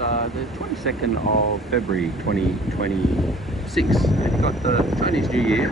the 22nd of February 2026, and you've got the Chinese New Year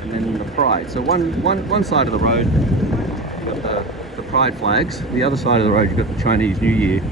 and then the Pride. So one side of the road you've got the Pride flags, the other side of the road you've got the Chinese New Year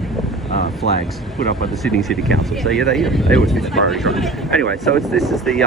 flags put up by the Sydney City Council. So yeah, they always fix priority right. Anyway, so this is the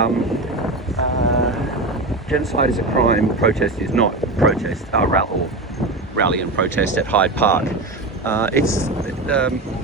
Genocide is a Crime protest is not protest, rally and protest at Hyde Park. It's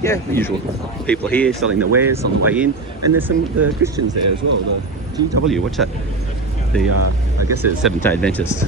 yeah, the usual people here selling their wares on the way in, and there's some Christians there as well. The GW, what's that? The I guess it's Seventh-day Adventists.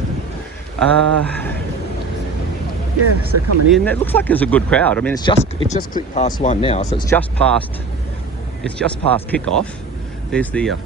Yeah, so coming in, it looks like there's a good crowd. I mean, it just clicked past 1 now, so it's just past kickoff. There's the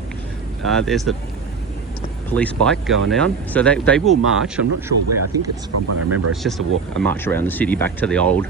police bike going down, so they will march. I'm not sure where. I think it's, from what I remember, it's just a march around the city back to the old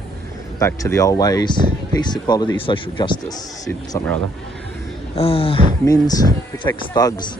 ways. Peace, equality, social justice, something or other. Min's protects thugs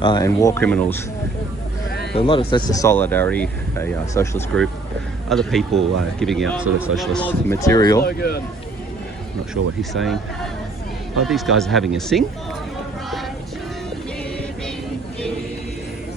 and war criminals. So that's a solidarity, a socialist group. Other people giving out sort of socialist material. I'm not sure what he's saying. Oh, these guys are having a sing.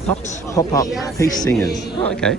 Pop-up peace singers. Oh, okay.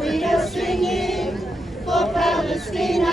We are singing for Palestine,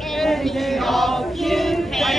ending occupation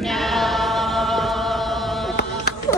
now.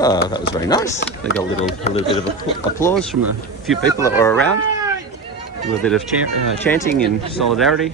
Oh, that was very nice. They got a little bit of applause from a few people that were around. A little bit of chanting in solidarity.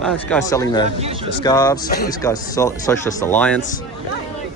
This guy's selling the scarves. This guy's Socialist Alliance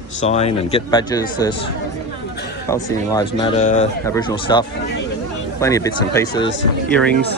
sign and get badges. There's Palestinian Lives Matter, Aboriginal stuff. Plenty of bits and pieces. Earrings.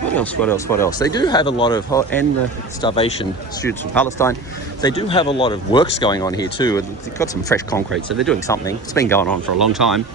What else? They do have a lot of, and the starvation students from Palestine. They do have a lot of works going on here too. They've got some fresh concrete, so they're doing something. It's been going on for a long time.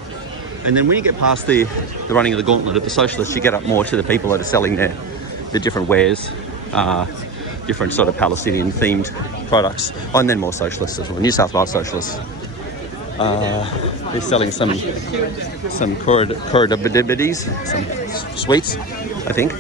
And then when you get past the running of the gauntlet of the socialists, you get up more to the people that are selling the different wares, different sort of Palestinian themed products, and then more socialists as well, New South Wales socialists. They're selling some corridorities, some sweets, I think.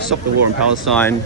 Stop the war in Palestine.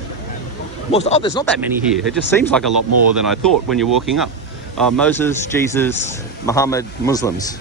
There's not that many here. It just seems like a lot more than I thought when you're walking up. Moses, Jesus, Muhammad, Muslims.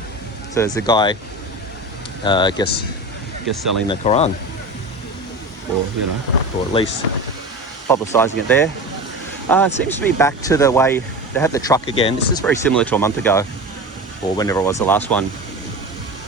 So there's a guy, I guess selling the Quran, or at least publicising it there. It seems to be back to the way they have the truck again. This is very similar to a month ago, or whenever it was the last one.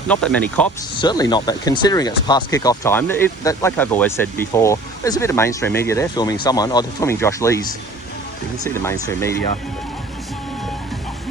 Not that many cops, certainly not that, considering it's past kick-off time. Like I've always said before, there's a bit of mainstream media there filming someone. Oh, they're filming Josh Lees. You can see the mainstream media.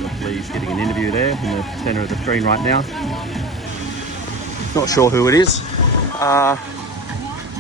Josh Lees getting an interview there in the centre of the screen right now. Not sure who it is.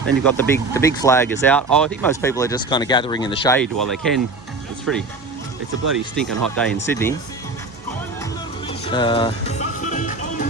Then you've got the big flag is out. Oh, I think most people are just kind of gathering in the shade while they can. It's a bloody stinking hot day in Sydney.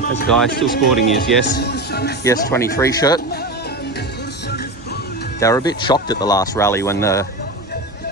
There's a guy still sporting his Yes 23 shirt. They were a bit shocked at the last rally when the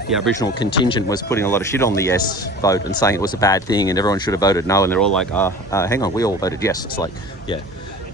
Aboriginal contingent was putting a lot of shit on the yes vote and saying it was a bad thing and everyone should have voted no, and they're all like, hang on, we all voted yes. It's like, yeah.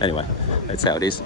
Anyway, that's how it is.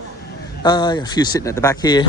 Got a few sitting at the back here.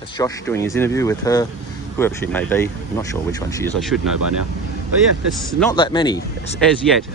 That's Josh doing his interview with her, whoever she may be. I'm not sure which one she is. I should know by now. But yeah, there's not that many as yet.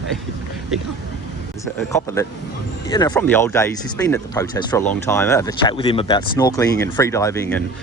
There's a copper that, from the old days, he's been at the protest for a long time. I have a chat with him about snorkelling and freediving and,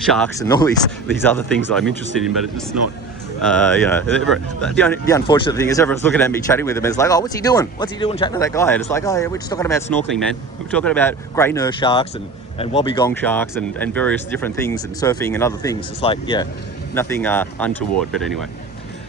sharks and all these other things that I'm interested in, but it's not, the unfortunate thing is everyone's looking at me chatting with him and it's like, oh, what's he doing? What's he doing chatting to that guy? And it's like, oh yeah, we're just talking about snorkeling, man. We're talking about grey nurse sharks and wobbegong sharks and various different things and surfing and other things. It's like, yeah, nothing untoward, but anyway.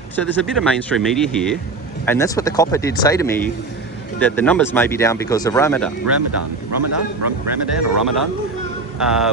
So there's a bit of mainstream media here, and that's what the copper did say to me, that the numbers may be down because of Ramadan,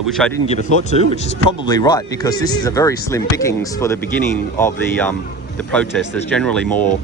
which I didn't give a thought to, which is probably right, because this is a very slim pickings for the beginning of the protest. There's generally more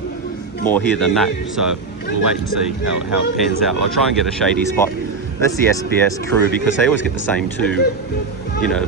here than that, so we'll wait and see how it pans out. I'll try and get a shady spot. That's the SBS crew, because they always get the same two,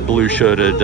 blue-shirted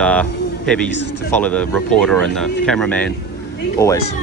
heavies to follow the reporter and the cameraman, always.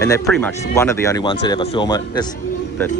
and they're pretty much one of the only ones that ever film it. There's that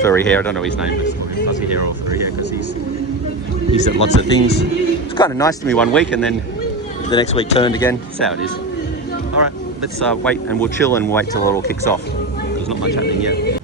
furry hair, I don't know his name, but it's probably fuzzy hair or furry hair because he's at lots of things. It's kind of nice to me one week and then the next week turned again. That's how it is. All right, let's wait and we'll chill and wait till it all kicks off. There's not much happening yet.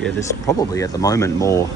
Yeah, there's probably at the moment more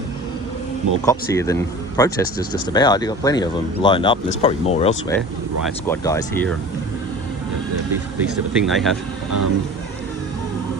cops here than protesters just about. You've got plenty of them lined up and there's probably more elsewhere. Riot squad guys here and the beast of a thing they have.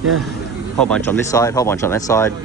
Yeah, whole bunch on this side, whole bunch on that side. A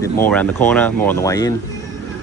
bit more around the corner, more on the way in.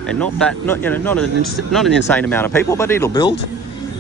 And not an insane amount of people, but it'll build.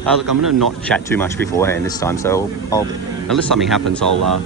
Look, I'm going to not chat too much beforehand this time, so unless something happens, I'll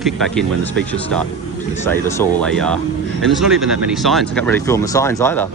kick back in when the speeches start. To save us all and there's not even that many signs. I can't really film the signs either.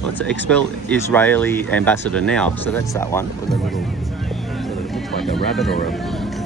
Well, it's expel Israeli ambassador now, so that's that one with a little it looks like a rabbit or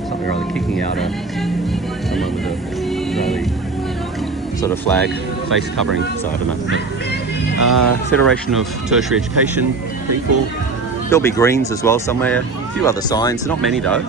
something or other kicking out someone with a Israeli sort of flag face covering, so I don't know. But, Federation of Tertiary Education people, there'll be greens as well somewhere, a few other signs, not many though.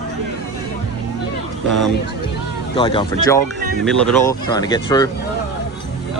Guy going for a jog in the middle of it all, trying to get through.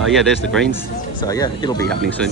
Yeah, there's the Greens. So yeah, it'll be happening soon.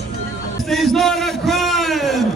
This is not a crime!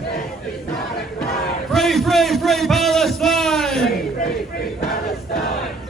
Free, free, free Palestine! Free, free, free Palestine!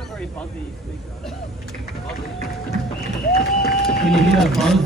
Can you hear that buzz?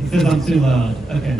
He says I'm too loud. Okay.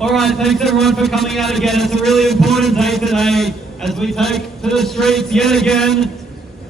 Alright, thanks everyone for coming out again. It's a really important day today as we take to the streets yet again.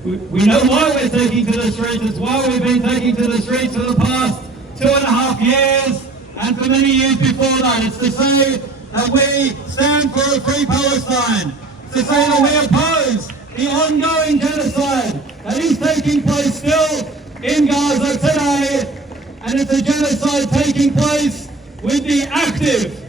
We know why we're taking to the streets. It's why we've been taking to the streets for the past 2.5 years and for many years before that. It's to say that we stand for a free Palestine. It's to say that we oppose the ongoing genocide that is taking place still in Gaza today. And it's a genocide taking place with the active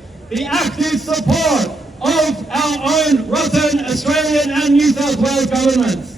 support of our own rotten Australian and New South Wales governments.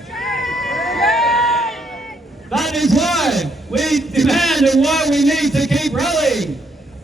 That is why we demand and why we need to keep rallying.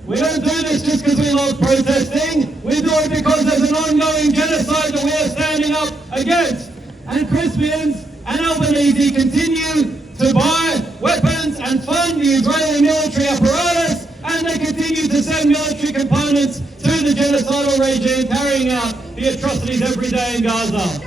We don't do this just because we love protesting. We do it because there's an ongoing genocide that we are standing up against. And Crispians and Albanese continue to buy weapons and fund the Israeli military apparatus, and they continue to send military components to the genocidal regime carrying out the atrocities every day in Gaza.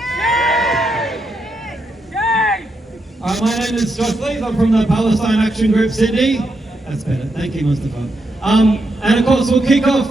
My name is Snorkelling. I'm from the Palestine Action Group Sydney. That's better. Thank you, Mustafa. And of course, we'll kick off,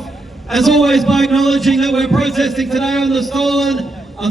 as always, by acknowledging that we're protesting today on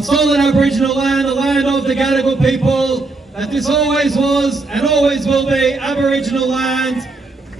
stolen Aboriginal land, the land of the Gadigal people, that this always was and always will be Aboriginal land.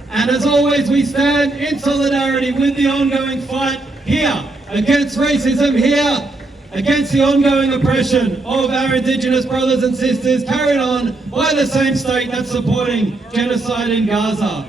And as always, we stand in solidarity with the ongoing fight here against racism, here against the ongoing oppression of our Indigenous brothers and sisters carried on by the same state that's supporting genocide in Gaza.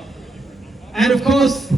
And of course,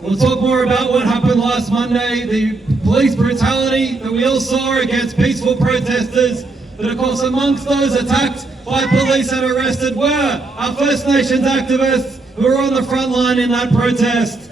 we'll talk more about what happened last Monday, the police brutality that we all saw against peaceful protesters. But of course, amongst those attacked by police and arrested were our First Nations activists who were on the front line in that protest.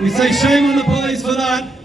We say shame on the police for that.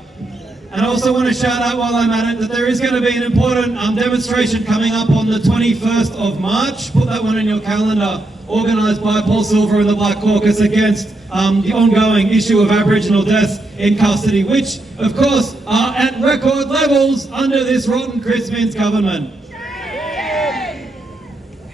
And I also want to shout out while I'm at it that there is going to be an important demonstration coming up on the 21st of March. Put that one in your calendar. Organised by Paul Silver and the Black Caucus against the ongoing issue of Aboriginal deaths in custody, which of course are at record levels under this rotten Crispians government.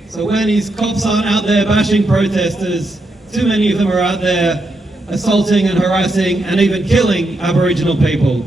So when these cops aren't out there bashing protesters, too many of them are out there assaulting and harassing and even killing Aboriginal people.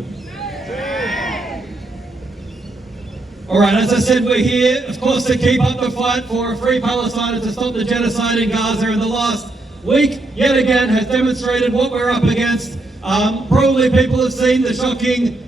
Alright, as I said, we're here, of course, to keep up the fight for a free Palestine and to stop the genocide in Gaza. And the last week, yet again, has demonstrated what we're up against. Probably people have seen the shocking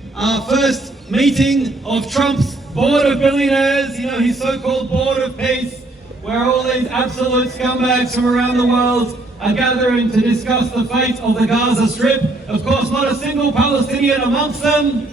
first meeting of Trump's board of billionaires, you know, his so-called board of peace, where all these absolute scumbags from around the world are gathering to discuss the fate of the Gaza Strip. Of course, not a single Palestinian amongst them.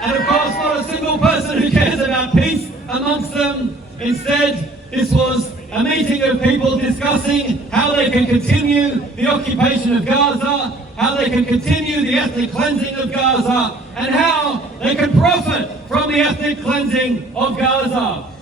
And of course, not a single person who cares about peace amongst them. Instead, this was a meeting of people discussing how they can continue the occupation of Gaza, how they can continue the ethnic cleansing of Gaza, and how they can profit from the ethnic cleansing of Gaza.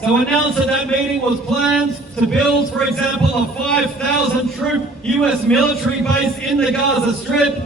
So announced at that meeting was plans to build, for example, a 5,000 troop US military base in the Gaza Strip,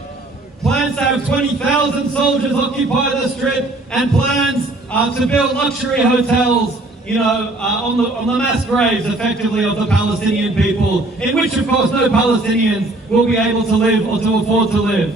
plans to have 20,000 soldiers occupy the Strip, and plans to build luxury hotels, on the mass graves, effectively, of the Palestinian people, in which, of course, no Palestinians will be able to live or to afford to live.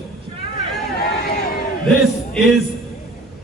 This is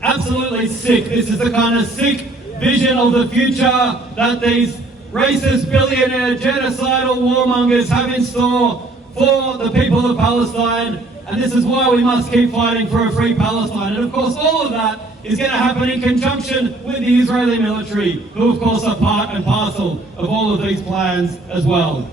absolutely sick. This is the kind of sick vision of the future that these racist, billionaire, genocidal warmongers have in store for the people of Palestine. And this is why we must keep fighting for a free Palestine. And of course, all of that is going to happen in conjunction with the Israeli military, who of course are part and parcel of all of these plans as well.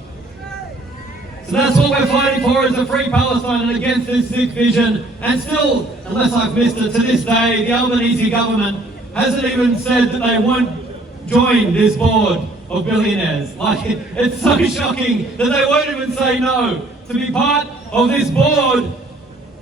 So that's what we're fighting for, is a free Palestine and against this sick vision. And still, unless I've missed it, to this day, the Albanese government hasn't even said that they won't join this board of billionaires. Like, it's so shocking that they won't even say no to be part of this board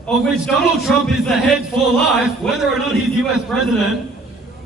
of which Donald Trump is the head for life, whether or not he's US president,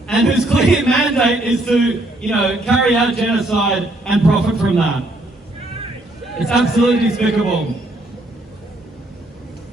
and whose clear mandate is to, carry out genocide and profit from that. It's absolutely despicable.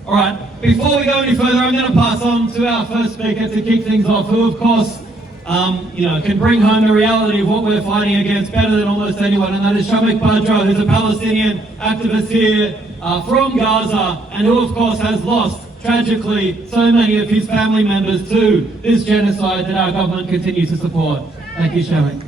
All right, before we go any further, I'm going to pass on to our first speaker to kick things off, who of course, can bring home the reality of what we're fighting against better than almost anyone, and that is Shamikh Badra, who's a Palestinian activist here from Gaza, and who of course has lost, tragically, so many of his family members to this genocide that our government continues to support. Thank you, Shelly.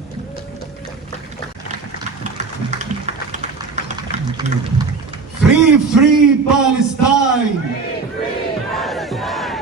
Free, free Palestine!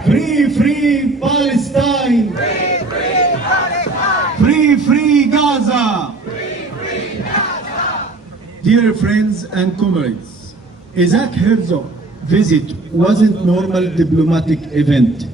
Free, free Palestine! Free, free Palestine! Free, free Gaza! Free, free Gaza! Dear friends and comrades, Isaac Herzog visit wasn't normal diplomatic event.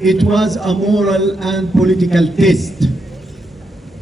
It was a moral and political test.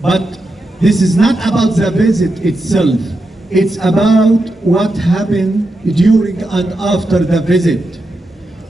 But this is not about the visit itself. It's about what happened during and after the visit.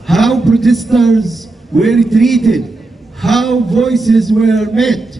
How protesters were treated, how voices were met,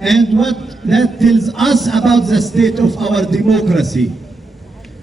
and what that tells us about the state of our democracy.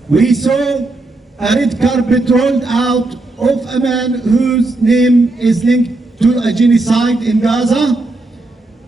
We saw a red carpet rolled out of a man whose name is linked to a genocide in Gaza,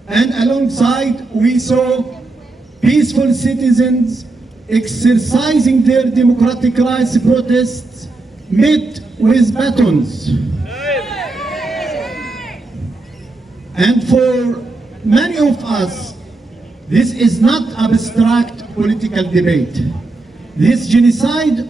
and alongside we saw peaceful citizens exercising their democratic rights protests met with batons. And for many of us, this is not abstract political debate. This genocide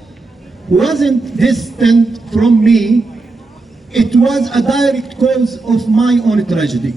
wasn't distant from me. It was a direct cause of my own tragedy.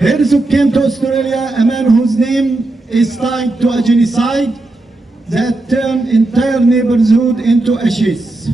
Herzog came to Australia, a man whose name is tied to a genocide that turned entire neighborhood into ashes.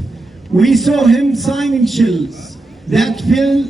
We saw him signing shells that fell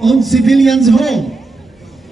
on civilians' homes.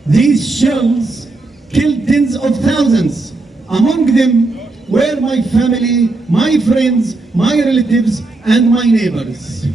These shells killed tens of thousands. Among them were my family, my friends, my relatives, and my neighbors.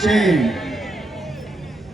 Shame.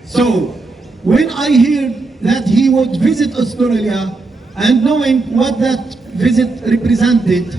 So, when I heard that he would visit Australia, and knowing what that visit represented,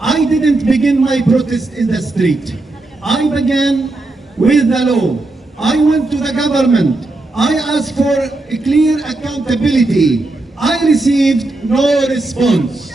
I didn't begin my protest in the street. I began with the law. I went to the government. I asked for a clear accountability. I received no response.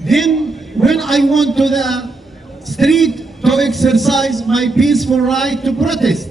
Then, when I went to the street to exercise my peaceful right to protest,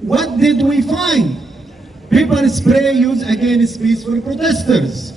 what did we find? Pepper spray used against peaceful protesters.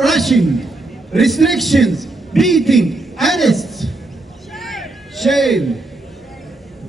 Rushing, restrictions, beating, arrests. Shame.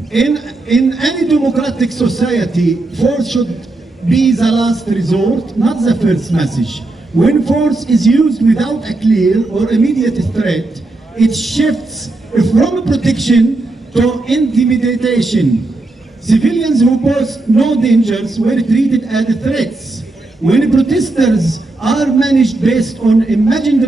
In any democratic society, force should be the last resort, not the first message. When force is used without a clear or immediate threat, it shifts from protection to intimidation. Civilians who pose no dangers were treated as threats. When protesters are managed based on imagined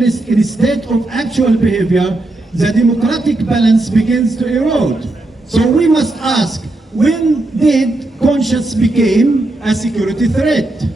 risk instead of actual behavior, the democratic balance begins to erode. So we must ask, when did conscience become a security threat?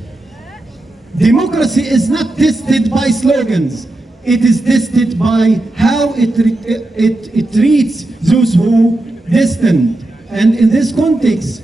Democracy is not tested by slogans. It is tested by how it treats those who distant. And in this context,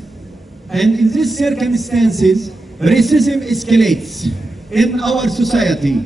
and in these circumstances, racism escalates in our society.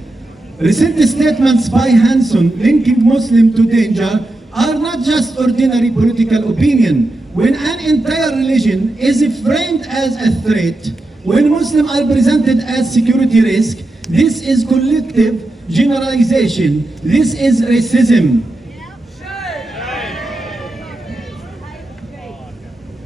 Recent statements by Hanson linking Muslim to danger are not just ordinary political opinion. When an entire religion is framed as a threat, when Muslims are presented as security risk, this is collective generalization. This is racism.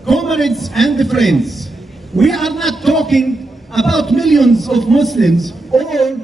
Comrades and friends, we are not talking about millions of Muslims or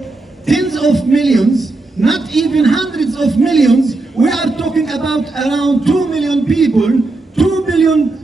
tens of millions, not even hundreds of millions. We are talking about around 2 million people, 2 billion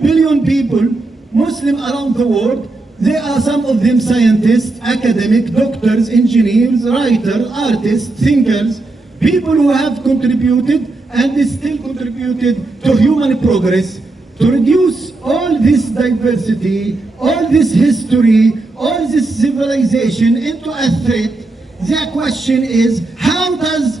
people, Muslim around the world. There are some of them scientists, academics, doctors, engineers, writers, artists, thinkers, people who have contributed and still contributed to human progress. To reduce all this diversity, all this history, all this civilization into a threat, the question is, how does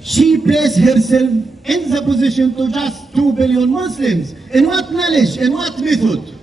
she place herself in the position to just 2 billion Muslims? In what knowledge, in what method?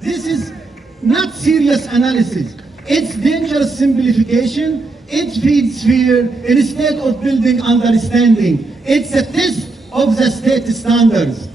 This is not serious analysis. It's dangerous simplification. It feeds fear instead of building understanding. It's a test of the state standards.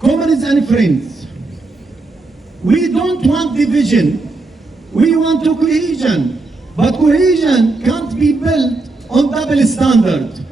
Comrades and friends, we don't want division, we want cohesion, but cohesion can't be built on double standard.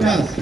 Yes.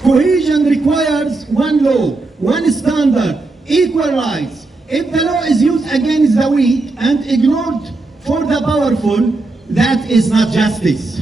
Cohesion requires one law, one standard, equal rights. If the law is used against the weak and ignored for the powerful, that is not justice.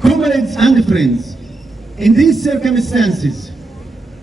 Comrades and friends, in these circumstances,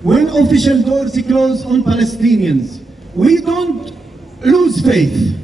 when official doors close on Palestinians, we don't lose faith,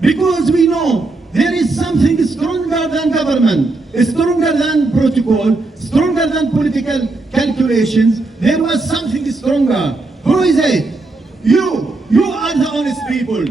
because we know there is something stronger than government, stronger than protocol, stronger than political calculations. There was something stronger. Who is it? You are the honest people.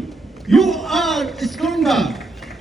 You are stronger.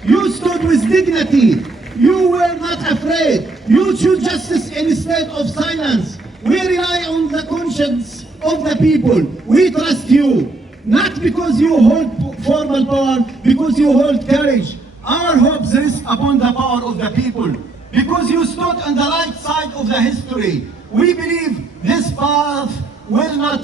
You stood with dignity. You were not afraid. You choose justice instead of silence. We rely on the conscience of the people. We trust you, not because you hold formal power, because you hold courage. Our hopes rest upon the power of the people, because you stood on the right side of the history. We believe this path will not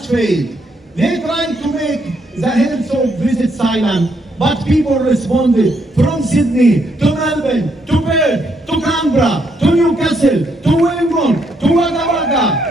fade. They tried to make the Herzog visit silent, but people responded from Sydney to Melbourne, to Perth, to Canberra, to Newcastle, to Wollongong, to Wagga Wagga.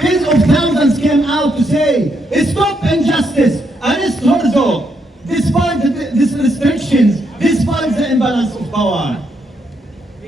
Tens of thousands came out to say, stop injustice, arrest Herzog, despite these restrictions, despite the imbalance of power.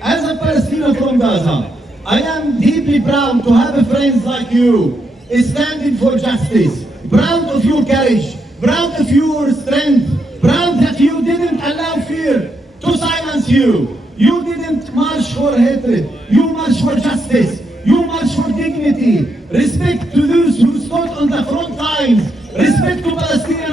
As a Palestinian from Gaza, I am deeply proud to have friends like you standing for justice, proud of your courage, proud of your strength, proud that you didn't allow fear to silence you. You didn't march for hatred, you marched for justice, you marched for dignity. Respect to those who stood on the front lines, respect to Palestinian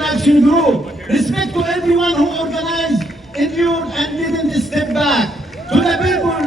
Action Group, respect to everyone who organized, endured and didn't step back. To the people,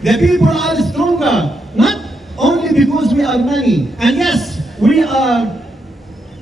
the people are stronger, not only because we are many, and yes, we are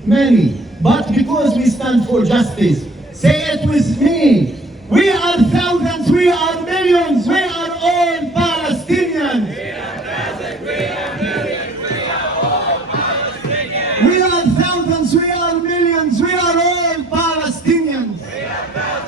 many, but because we stand for justice. Say it with me. We are thousands, we are millions, we are all Palestinians. We are thousands, we are millions, we are all Palestinians. We are thousands, we are millions, we are all Palestinians. We are thousands.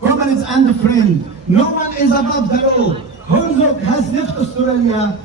comrades and friends, no one is above the law. Herzog has left Australia.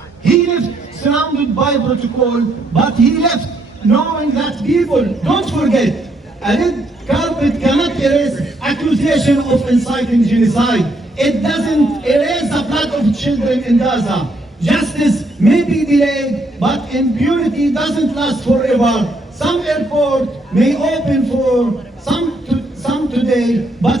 He left surrounded by protocol, but he left knowing that people, don't forget, a red carpet cannot erase accusation of inciting genocide. It doesn't erase the blood of children in Gaza. Justice may be delayed, but impunity doesn't last forever. Some airport may open for some today, but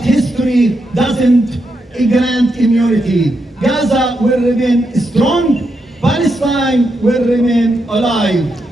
history doesn't grant immunity. Gaza will remain strong. Palestine will remain alive.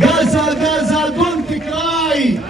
Gaza, Gaza, don't cry.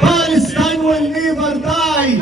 Palestine will never die.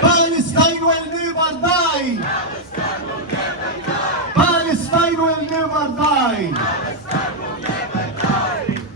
Palestine will never die. Palestine will never die.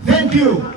Thank you.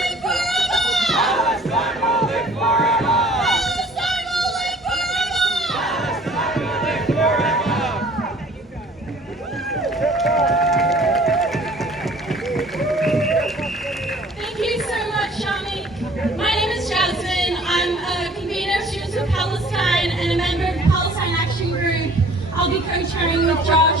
Thank you so much, Shamikh. My name is Jasmine. I'm a convener of Students for Palestine and a member of the Palestine Action Group. I'll be co-chairing with Josh.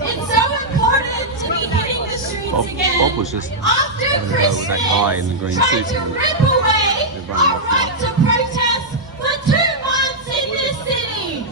It's so important to be hitting the streets again. Bob was just after Christmas, with that guy in the green trying suit. to rip away our right to protest for 2 months in this city.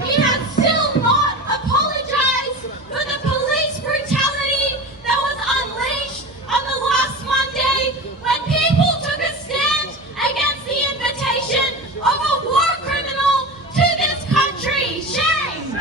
We have still not apologized for the police brutality that was unleashed on the last Monday when people took a stand against the invitation of a war criminal to this country. Shame!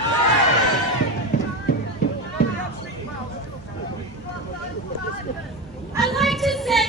I'd like to say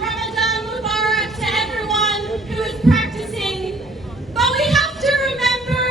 Ramadan Mubarak to everyone who is practicing, but we have to remember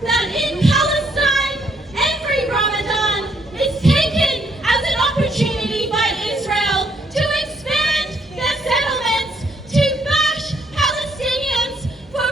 that in Palestine, every Ramadan is taken as an opportunity by Israel to expand their settlements, to bash Palestinians for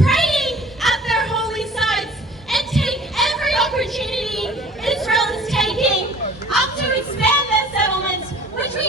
praying at their holy sites, and take every opportunity Israel is taking up to expand their settlements, which we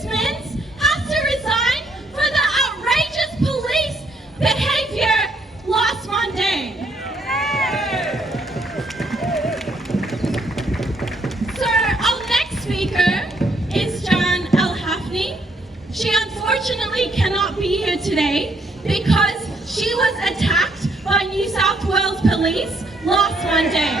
She unfortunately cannot be here today because she was attacked by New South Wales police last Monday.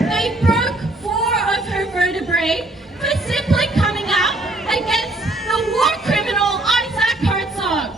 They broke 4 of her vertebrae for simply coming out against the war criminal Isaac Herzog.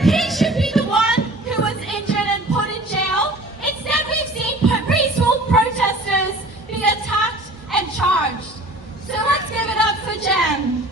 He should be the one who was injured and put in jail. Instead, we've seen peaceful protesters be attacked and charged. So let's give it up for Jann.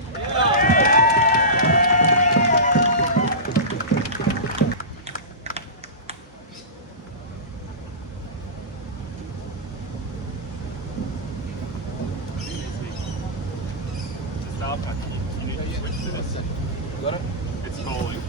Got it? It's falling.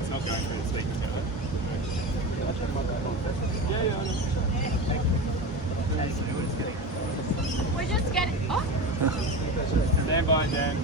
It's not going through the speaker. Yeah, We're just getting. Oh. Stand by, Dan.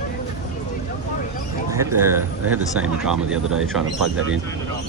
They had the same drama the other day trying to plug that in. Turn it off.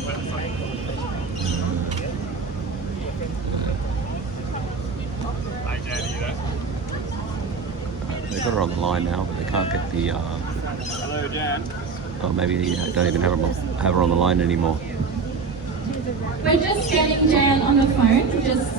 Hi, Jan, are you there? They've got her on the line now, but they can't get the. Hello, Jan. Oh, maybe they don't even have her on the line anymore. We're just getting Jann on the phone. Just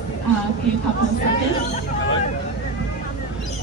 give a couple of seconds.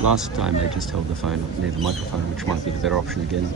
Last time they just held the phone near the microphone, which might be the better option again.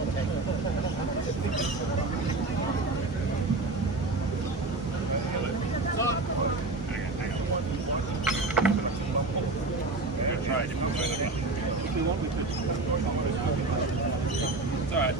It's alright,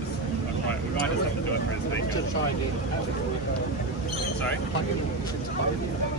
we might just have to do it for his speaker. Sorry?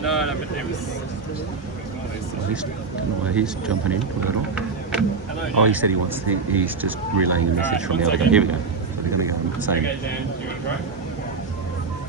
No, but it was one of these. I don't know why he's jumping in. Hello, Oh, he Jan. said he's just relaying a message from the other guy. Here we go. We're going to go. Same. Okay, Jan, do you want to go?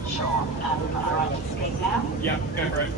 Sure. Alright to speak now. Yeah, go for it.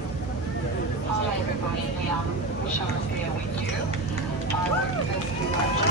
Hi everybody, Shell's here with you. I would firstly like to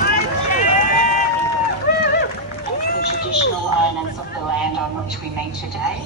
as the traditional owners of the land on which we meet today,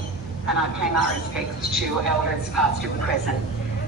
and I pay my respects to elders past and present.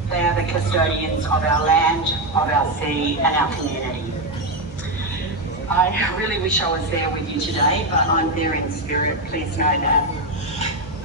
They are the custodians of our land, of our sea and our community. I really wish I was there with you today, but I'm there in spirit, please know that.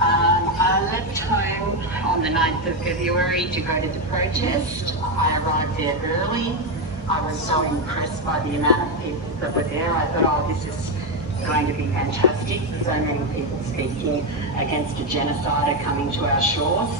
I left home on the 9th of February to go to the protest. I arrived there early. I was so impressed by the amount of people that were there. I thought, oh, this is going to be fantastic. So many people speaking against a genocide coming to our shores.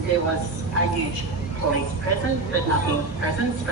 There was a huge police presence, but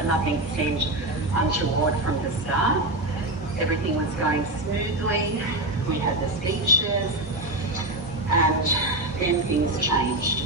nothing seemed untoward from the start. Everything was going smoothly. We had the speeches. And then things changed.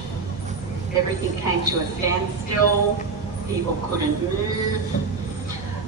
Everything came to a standstill. People couldn't move.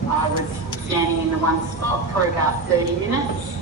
I was standing in the one spot for about 30 minutes.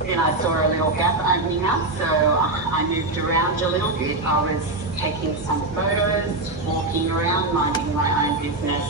Then I saw a little gap opening up, so I moved around a little bit. I was taking some photos, walking around, minding my own business.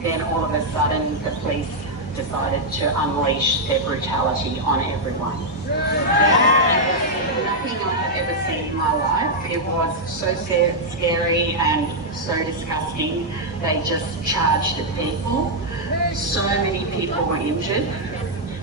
Then all of a sudden, the police decided to unleash their brutality on everyone. Nothing I have ever seen in my life. It was so scary and so disgusting. They just charged the people. So many people were injured.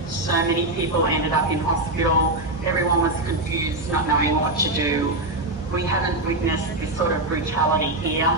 So many people ended up in hospital. Everyone was confused, not knowing what to do. We haven't witnessed this sort of brutality here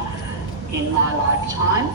in my lifetime.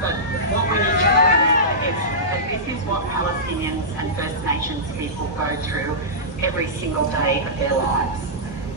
But what we need to remember is that this is what Palestinians and First Nations people go through every single day of their lives.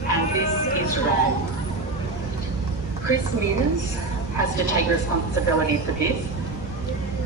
And this is wrong. Chris Minns has to take responsibility for this.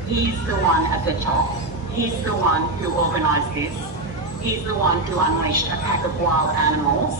He's the one at the top. He's the one who organised this. He's the one who unleashed a pack of wild animals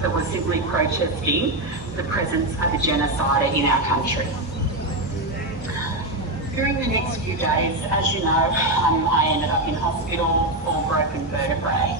that were simply protesting the presence of a genocider in our country. During the next few days, as you know, I ended up in hospital, all broken vertebrae.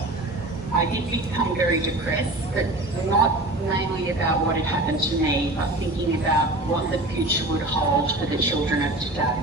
I did become very depressed, but not mainly about what had happened to me, but thinking about what the future would hold for the children of today.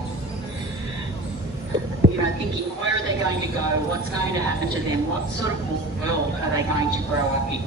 You know, thinking, where are they going to go? What's going to happen to them? What sort of world are they going to grow up in?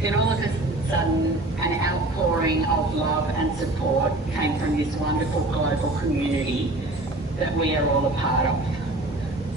Then all of a sudden, an outpouring of love and support came from this wonderful global community that we are all a part of.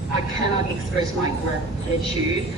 I cannot express my gratitude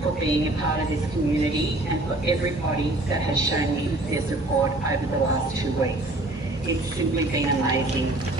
for being a part of this community and for everybody that has shown me their support over the last 2 weeks. It's simply been amazing. Thank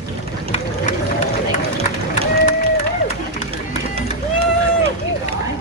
you guys.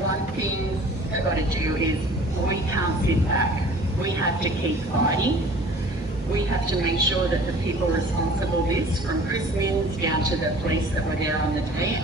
One thing I've got to do is we can't sit back. We have to keep fighting. We have to make sure that the people responsible for this, from Chris Minns down to the police that were there on the day,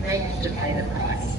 they have to pay the price.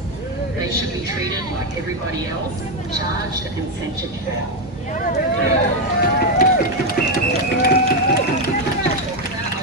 They should be treated like everybody else, charged and sent to jail. I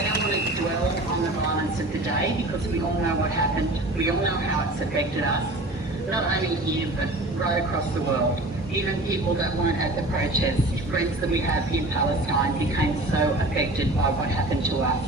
don't want to dwell on the violence of the day because we all know what happened. We all know how it's affected us, not only here but right across the world. Even people that weren't at the protest, friends that we have in Palestine, became so affected by what happened to us.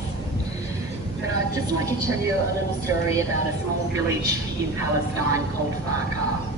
But I'd just like to tell you a little story about a small village in Palestine called Faruqi.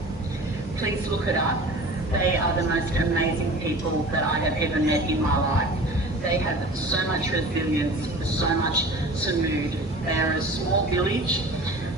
Please look it up. They are the most amazing people that I have ever met in my life. They have so much resilience, so much samud. They are a small village.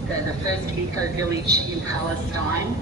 They're the first eco-village in Palestine.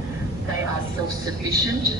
They are self-sufficient.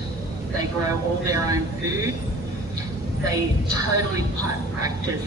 They grow all their own food. They totally practice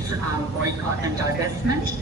boycott and divestment.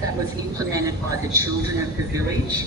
That was implemented by the children of the village.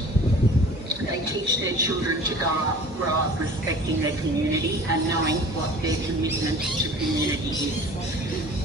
They teach their children to grow up respecting their community and knowing what their commitment to community is.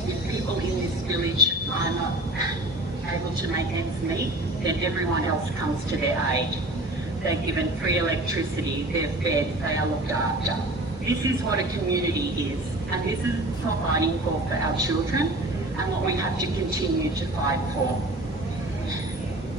If people in this village are not able to make ends meet, then everyone else comes to their aid. They're given free electricity, they're fed, they are looked after. This is what a community is, and this is what we're fighting for our children and what we have to continue to fight for.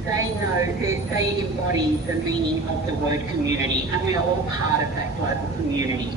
They know, they embody the meaning of the word community, and we are all part of that global community.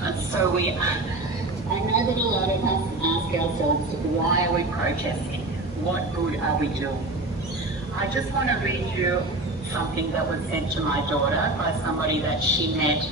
I know that a lot of us ask ourselves, why are we protesting? What good are we doing? I just want to read you something that was sent to my daughter by somebody that she met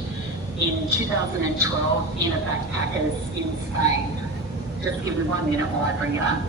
in 2012 in a backpackers in Spain. Just give me 1 minute while I bring it up.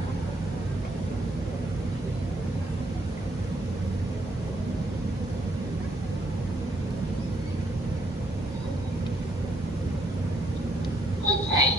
Okay.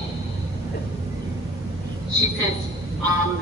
She says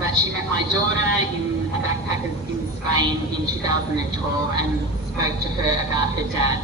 that she met my daughter in a backpackers in Spain in 2012 and spoke to her about her dad,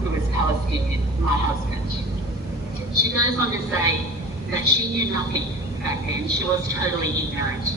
who was Palestinian, my husband. She goes on to say that she knew nothing back then. She was totally ignorant.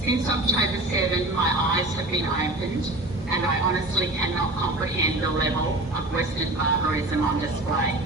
Since October 7, my eyes have been opened, and I honestly cannot comprehend the level of Western barbarism on display.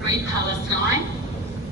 Free Palestine,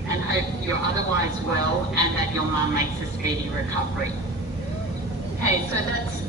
and hope you're otherwise well and that your mum makes a speedy recovery. Okay, so that's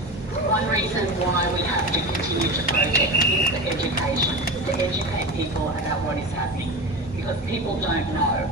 one reason why we have to continue to protest is the education, to educate people about what is happening, because people don't know.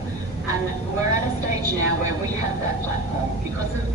And we're at a stage now where we have that platform. Because of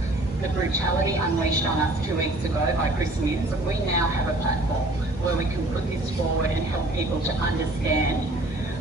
the brutality unleashed on us 2 weeks ago by Chris Minns, we now have a platform where we can put this forward and help people to understand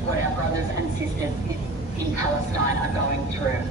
what our brothers and sisters in Palestine are going through.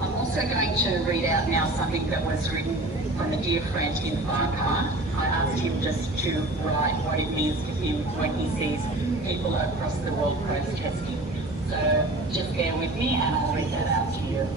I'm also going to read out now something that was written from a dear friend in Faruqi. I asked him just to write what it means to him when he sees people across the world protesting. So just bear with me and I'll read that out to you.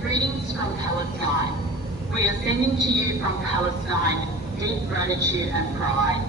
Greetings from Palestine. We are sending to you from Palestine deep gratitude and pride.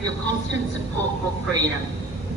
Your constant support for freedom,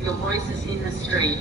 your voices in the street,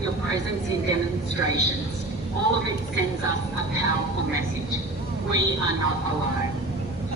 your presence in demonstrations, all of it sends us a powerful message. We are not alone.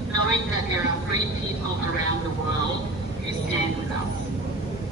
Knowing that there are free people around the world who stand with us,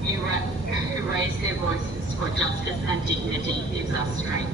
who raise their voices for justice and dignity gives us strength.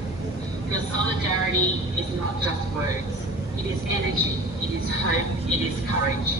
Your solidarity is not just words. It is energy, it is hope, it is courage.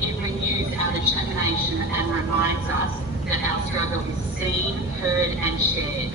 It renews our determination and reminds us that our struggle is seen, heard and shared.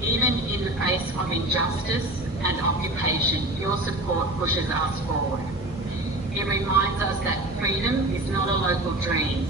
Even in the face of injustice and occupation, your support pushes us forward. It reminds us that freedom is not a local dream.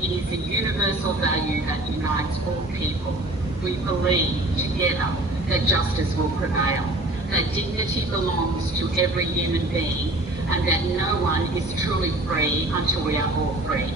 It is a universal value that unites all people. we believe together that justice will prevail, that dignity belongs to every human being, and that no one is truly free until we are all free.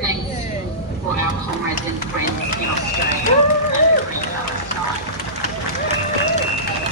Thanks for our comrades and friends in Australia and free Palestine.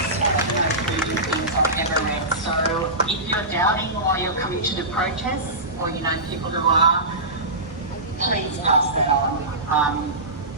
It's one of the most moving things I've ever read. So if you're doubting why you're coming to the protests, or you know people who are, please pass that on.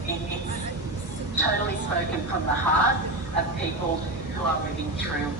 It's totally spoken from the heart of people who are living through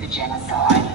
the genocide.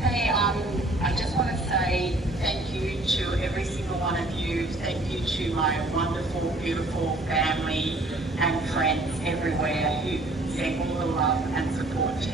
Hey, I just want to say thank you to every single one of you. Thank you to my wonderful, beautiful family and friends everywhere who send all the love and support to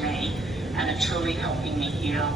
me and are truly helping me heal.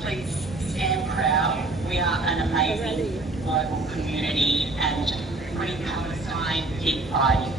Please stand proud. We are an amazing global community, and Free Palestine, keep fighting.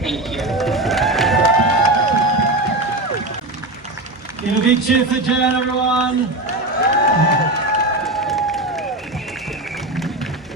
Thank you. Give a big cheer for Jann, everyone.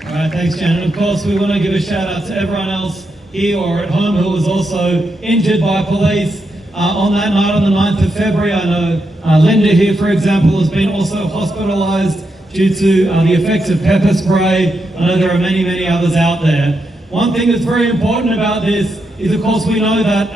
All right, thanks, Jann. And of course, we want to give a shout out to everyone else here or at home who was also injured by police on that night on the 9th of February. I know Linda here, for example, has been also hospitalised due to the effects of pepper spray. I know there are many, many others out there. One thing that's very important about this is, of course, we know that,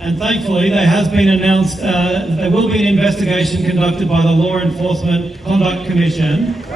and thankfully there has been announced that there will be an investigation conducted by the Law Enforcement Conduct Commission. So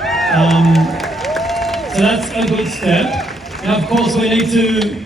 that's a good step. Now, of course, we need to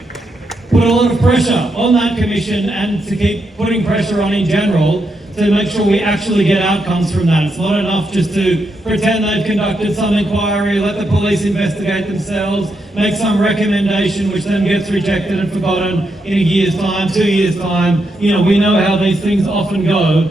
put a lot of pressure on that commission and to keep putting pressure on in general to make sure we actually get outcomes from that. It's not enough just to pretend they've conducted some inquiry, let the police investigate themselves, make some recommendation which then gets rejected and forgotten in a year's time, 2 years' time. You know, we know how these things often go.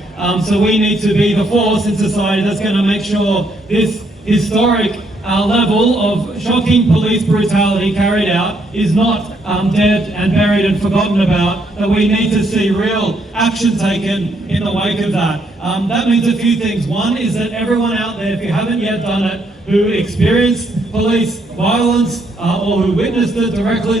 So we need to be the force in society that's going to make sure this historic level of shocking police brutality carried out is not dead and buried and forgotten about, that we need to see real action taken in the wake of that. That means a few things. One is that everyone out there, if you haven't yet done it, who experienced police violence or who witnessed it directly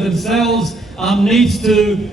themselves, needs to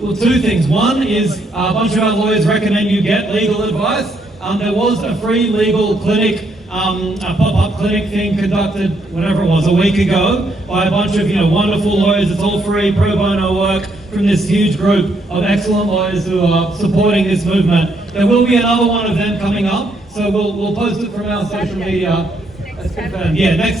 well, two things. One is a bunch of our lawyers recommend you get legal advice. There was a free legal clinic, a pop-up clinic thing conducted, whatever it was, a week ago by a bunch of wonderful lawyers. It's all free, pro bono work from this huge group of excellent lawyers who are supporting this movement. There will be another one of them coming up, so we'll post it from our social media. Let's confirm. Yeah, next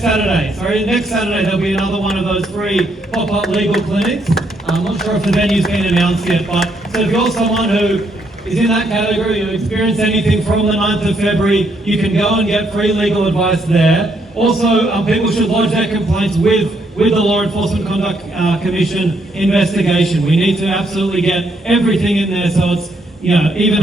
Saturday. Sorry, next Saturday there'll be another one of those free pop-up legal clinics. I'm not sure if the venue's been announced yet, but so if you're someone who is in that category, you experience anything from the 9th of February, you can go and get free legal advice there. Also, people should lodge their complaints with the Law Enforcement Conduct Commission investigation. We need to absolutely get everything in there so it's even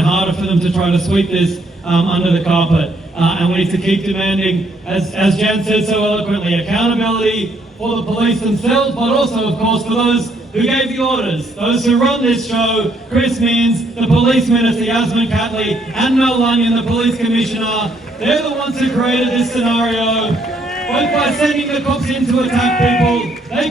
harder for them to try to sweep this under the carpet. And we need to keep demanding, as Jann said so eloquently, accountability for the police themselves, but also, of course, for those who gave the orders, those who run this show, Chris Means, the police minister, Jasmine Catley, and Mel Lanyon, the police commissioner. They're the ones who created this scenario, both by sending the cops in to attack people. They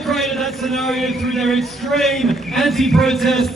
created that scenario through their extreme anti-protest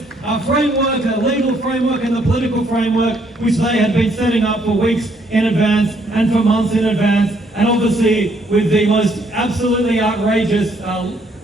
framework, the legal framework and the political framework, which they had been setting up for weeks in advance and for months in advance, and obviously with the most absolutely outrageous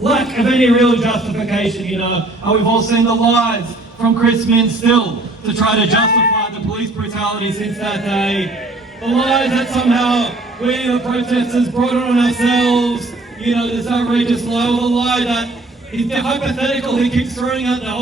lack of any real justification. We've all seen the lies from Chris Minns still to try to justify the police brutality since that day. The lies that somehow we, the protesters, brought it on ourselves. This outrageous lie, or the lie that the hypothetical he keeps throwing out there.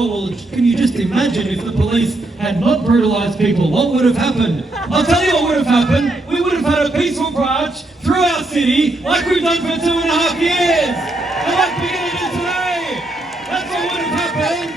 Can you just imagine if the police had not brutalized people? What would have happened? I'll tell you what would have happened. We would have had a peaceful march through our city like we've done for 2.5 years. And like we're going to do today. That's what would have happened.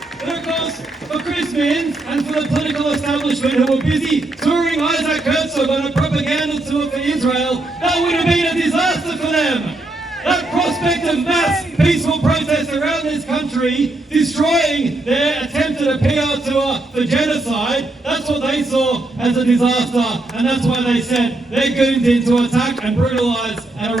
And of course, for Chris Minns and for the political establishment who were busy touring Isaac Herzog on a propaganda tour for Israel, that would have been a disaster for them. That prospect of mass peaceful protests around this country destroying their attempted PR tour for genocide, that's what they saw as a disaster, and that's why they said they're gooned in to attack and brutalise and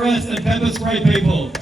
arrest and pepper spray people.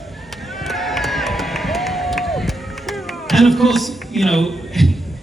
And of course, you know,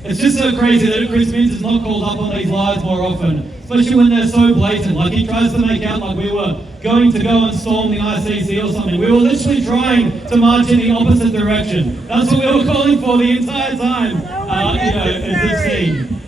it's just so crazy that Chris Minns is not called up on these lies more often, especially when they're so blatant. Like, he tries to make out like we were going to go and storm the ICC or something. We were literally trying to march in the opposite direction. That's what we were calling for the entire time, you know, as this scene.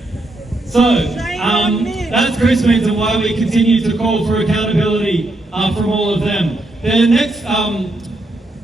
So, that's Chris Minns and why we continue to call for accountability from all of them. The next,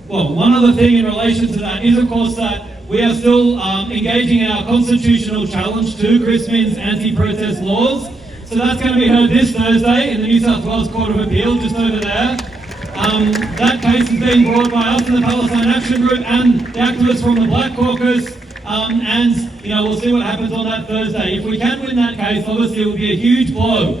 well, one other thing in relation to that is, of course, that we are still engaging in our constitutional challenge to Chris Minns' anti-protest laws. So that's going to be heard this Thursday in the New South Wales Court of Appeal, just over there. That case is being brought by us in the Palestine Action Group and the activists from the Black Caucus. And, you know, we'll see what happens on that Thursday. If we can win that case, obviously it will be a huge blow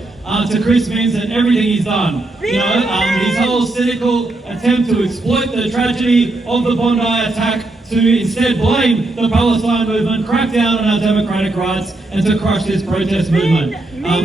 to Chris Minns and everything he's done. You know, his whole cynical attempt to exploit the tragedy of the Bondi attack to instead blame the Palestine movement, crack down on our democratic rights, and to crush this protest movement.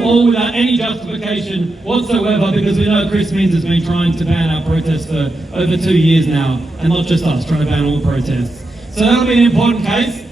All without any justification whatsoever, because we know Chris Minns has been trying to ban our protests for over 2 years now, and not just us, trying to ban all protests. So that'll be an important case.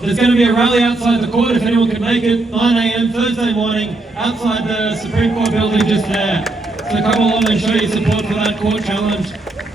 There's going to be a rally outside the court, if anyone can make it, 9 a.m. Thursday morning, outside the Supreme Court building just there. So come along and show your support for that court challenge.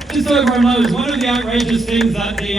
Just so everyone knows, one of the outrageous things that the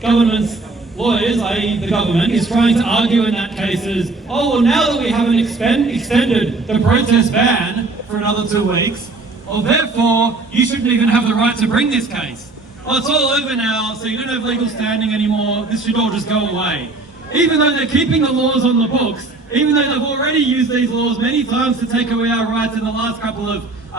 government's lawyers, i.e. the government, is trying to argue in that case is, oh, well, now that we haven't extended the protest ban for another 2 weeks, well, therefore, you shouldn't even have the right to bring this case. Well, it's all over now, so you don't have legal standing anymore, this should all just go away. Even though they're keeping the laws on the books, even though they've already used these laws many times to take away our rights in the last couple of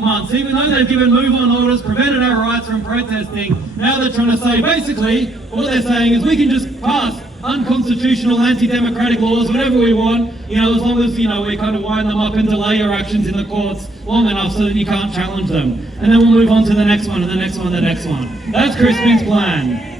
months, even though they've given move-on orders, prevented our rights from protesting, now they're trying to say, basically, what they're saying is we can just pass unconstitutional, anti-democratic laws, whatever we want, you know, as long as, you know, we kind of wind them up and delay our actions in the courts long enough so that you can't challenge them. And then we'll move on to the next one, and the next one, and the next one. That's Chris Minns' plan.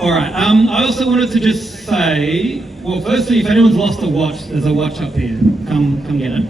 All right, I also wanted to just say, well, firstly, if anyone's lost a watch, there's a watch up here. Come get it.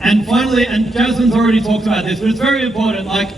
And finally, and Jasmine's already talked about this, but it's very important, like,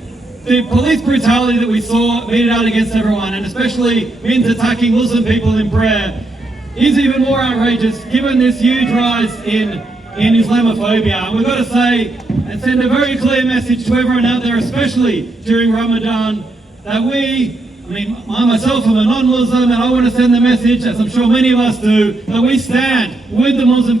the police brutality that we saw meted out against everyone, and especially Minns attacking Muslim people in prayer, is even more outrageous given this huge rise in Islamophobia. And we've got to say and send a very clear message to everyone out there, especially during Ramadan, that I myself am a non-Muslim, and I want to send the message, as I'm sure many of us do, that we stand with the Muslim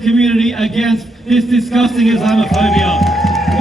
community against this disgusting Islamophobia.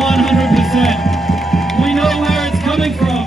100%. We know where it's coming from.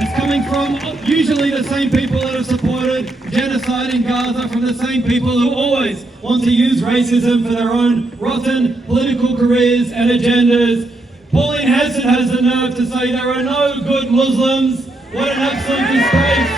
It's coming from usually the same people that have supported genocide in Gaza, from the same people who always want to use racism for their own rotten political careers and agendas. Pauline Hanson has the nerve to say there are no good Muslims. What an absolute disgrace.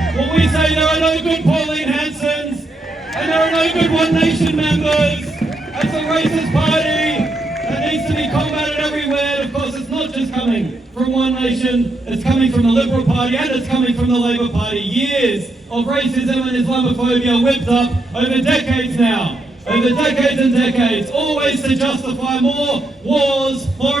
Well, we say there are no good Pauline Hansons, and there are no good One Nation members. That's a racist party that needs to be combated everywhere. Of course, it's not just coming from One Nation, it's coming from the Liberal Party, and it's coming from the Labor Party. Years of racism and Islamophobia whipped up over decades now. Over decades and decades, always to justify more wars, more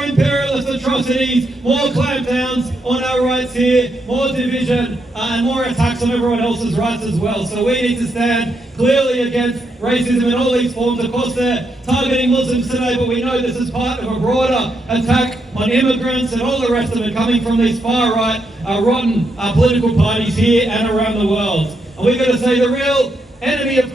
imperialist atrocities, more clampdowns on our rights here, more division, and more attacks on everyone else's rights as well. So we need to stand clearly against racism in all these forms. Of course, they're targeting Muslims today, but we know this is part of a broader attack on immigrants and all the rest of it coming from these far-right, rotten political parties here and around the world. And we've got to say the real enemy, of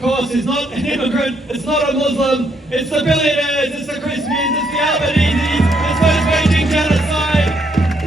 course, is not an immigrant, it's not a Muslim, it's the billionaires, it's the Chris Minns, it's the Albanese, it's those waging genocide.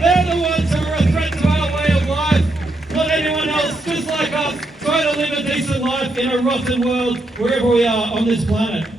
They're the ones who are a threat to our way of life, not anyone else, just like us, trying to live a decent life in a rotten world, wherever we are on this planet.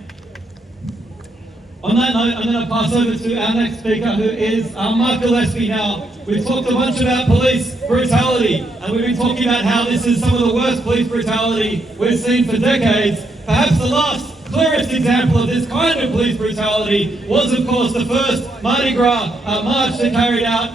On that note, I'm going to pass over to our next speaker, who is Mark Gillespie. Now, we've talked a bunch about police brutality, and we've been talking about how this is some of the worst police brutality we've seen for decades. Perhaps the last clearest example of this kind of police brutality was, of course, the first Mardi Gras march that carried out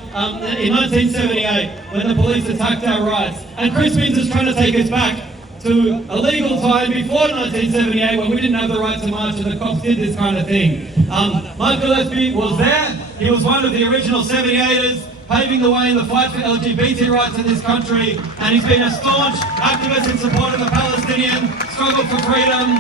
in 1978, when the police attacked our rights. And Chris Minns is trying to take us back to a legal time before 1978, when we didn't have the right to march and the cops did this kind of thing. Mark Gillespie was there. He was one of the original 78ers, paving the way in the fight for LGBT rights in this country, and he's been a staunch activist in support of the Palestinian struggle for freedom,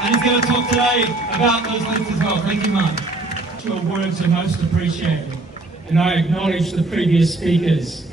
and he's going to talk today about those links as well. Thank you, Mark. Your words are most appreciated, and I acknowledge the previous speakers.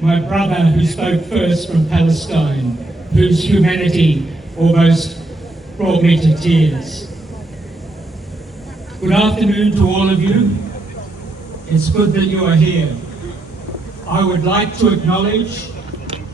My brother who spoke first from Palestine, whose humanity almost brought me to tears. Good afternoon to all of you. It's good that you are here. I would like to acknowledge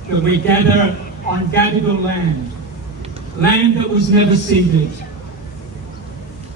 that we gather on Gadigal land, land that was never ceded.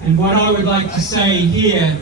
And what I would like to say here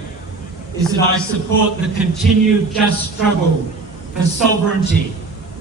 is that I support the continued just struggle for sovereignty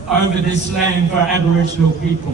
over this land for Aboriginal people.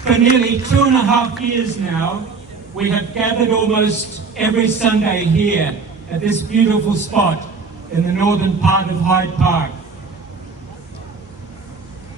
For nearly 2.5 years now, we have gathered almost every Sunday here at this beautiful spot in the northern part of Hyde Park.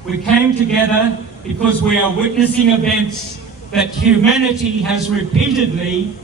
We came together because we are witnessing events that humanity has repeatedly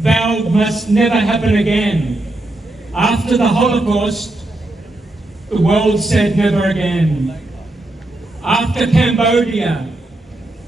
vowed must never happen again. After the Holocaust, the world said never again. After Cambodia,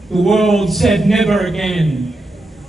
the world said never again.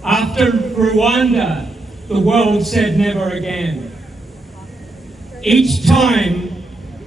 After Rwanda, the world said never again. Each time,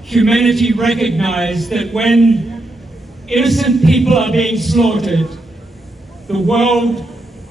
humanity recognized that when innocent people are being slaughtered, the world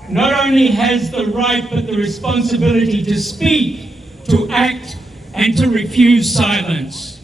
not only has the right but the responsibility to speak, to act, and to refuse silence.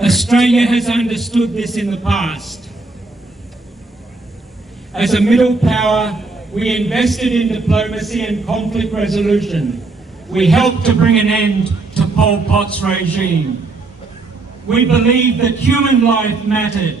Australia has understood this in the past. As a middle power, we invested in diplomacy and conflict resolution. We helped to bring an end to Pol Pot's regime. We believed that human life mattered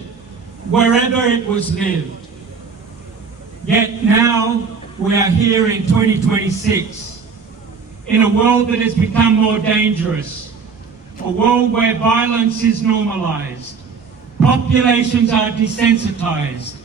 wherever it was lived. Yet now we are here in 2026, in a world that has become more dangerous, a world where violence is normalized, populations are desensitized,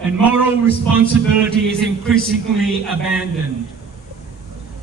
and moral responsibility is increasingly abandoned.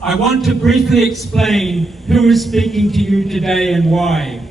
I want to briefly explain who is speaking to you today and why.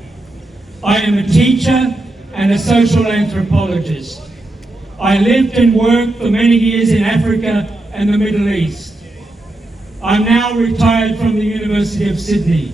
I am a teacher and a social anthropologist. I lived and worked for many years in Africa and the Middle East. I'm now retired from the University of Sydney.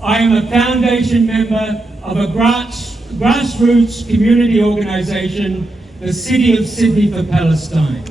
I am a foundation member of a grassroots community organisation, the City of Sydney for Palestine.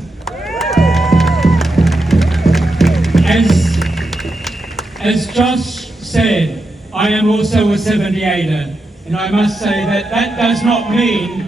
As Josh said, I am also a 78er, and I must say that does not mean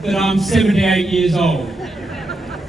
that I'm 78 years old.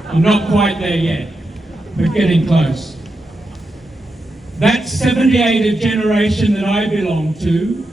I'm not quite there yet, but getting close. That 78er generation that I belong to,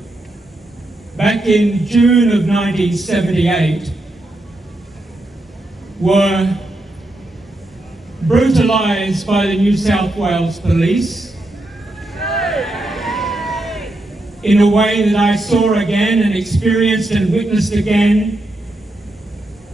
back in June of 1978, were brutalised by the New South Wales police in a way that I saw again and experienced and witnessed again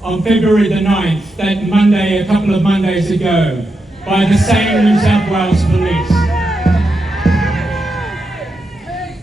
on February the 9th, that Monday, a couple of Mondays ago, by the same New South Wales police.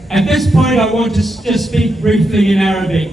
At this point, I want to just speak briefly in Arabic,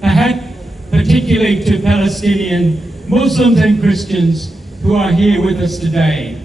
perhaps particularly to Palestinian Muslims and Christians who are here with us today.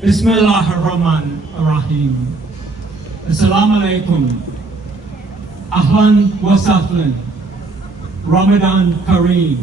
Bismillah ar-Rahman ar-Rahim. Assalamu alaikum. Ahlan wa sahlan. Ramadan Kareem.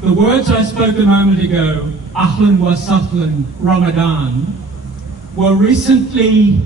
The words I spoke a moment ago, Ahlan wa sahlan Ramadan, were recently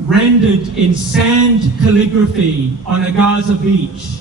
rendered in sand calligraphy on a Gaza beach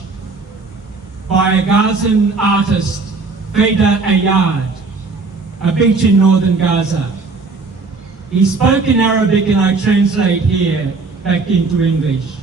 by a Gazan artist, Feda Ayad, a beach in northern Gaza. He spoke in Arabic and I translate here back into English.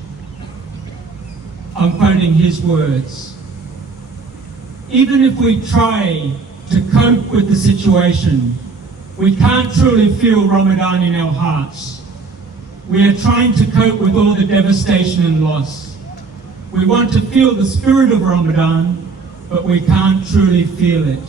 I'm quoting his words. Even if we try to cope with the situation, we can't truly feel Ramadan in our hearts. We are trying to cope with all the devastation and loss. We want to feel the spirit of Ramadan, but we can't truly feel it.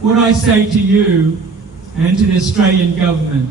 What I say to you and to the Australian government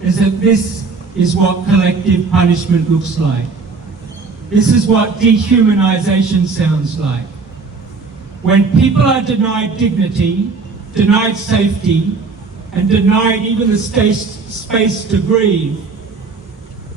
is that this is what collective punishment looks like. This is what dehumanization sounds like. When people are denied dignity, denied safety, and denied even the space to grieve,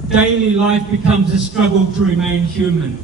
daily life becomes a struggle to remain human.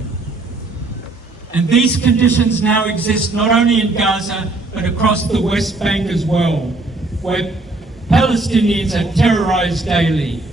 And these conditions now exist not only in Gaza, but across the West Bank as well, where Palestinians are terrorized daily.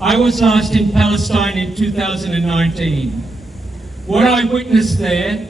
I was last in Palestine in 2019. What I witnessed there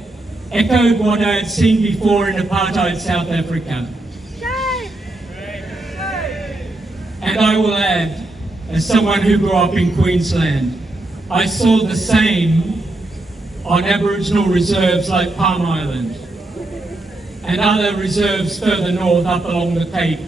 echoed what I had seen before in apartheid South Africa. And I will add, as someone who grew up in Queensland, I saw the same on Aboriginal reserves like Palm Island and other reserves further north up along the Cape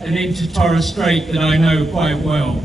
and into Torres Strait that I know quite well.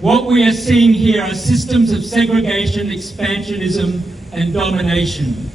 What we are seeing here are systems of segregation, expansionism, and domination.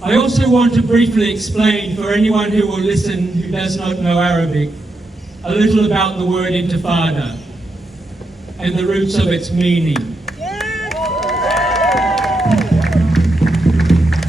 I also want to briefly explain, for anyone who will listen who does not know Arabic, a little about the word intifada and the roots of its meaning.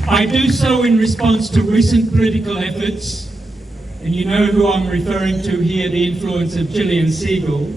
I do so in response to recent political efforts, and you know who I'm referring to here, the influence of Gillian Segal.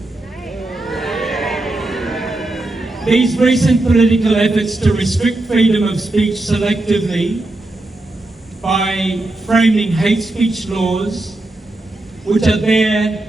These recent political efforts to restrict freedom of speech selectively by framing hate speech laws, which are there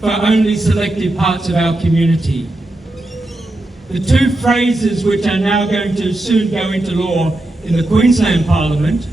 for only selective parts of our community. The two phrases which are now going to soon go into law in the Queensland Parliament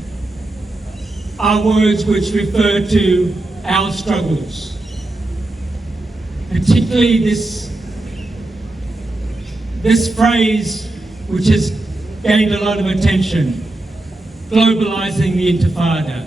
are words which refer to our struggles, particularly this phrase which has gained a lot of attention, globalizing the Intifada.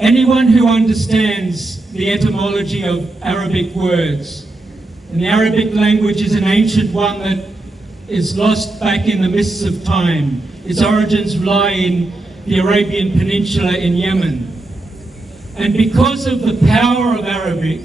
Anyone who understands the etymology of Arabic words, and the Arabic language is an ancient one that is lost back in the mists of time. Its origins lie in the Arabian Peninsula in Yemen. And because of the power of Arabic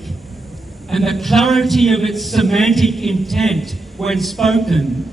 and the clarity of its semantic intent when spoken,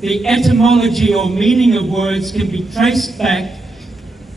the etymology or meaning of words can be traced back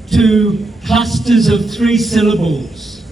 to clusters of 3 syllables,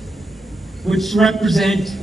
which represent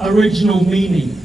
original meaning.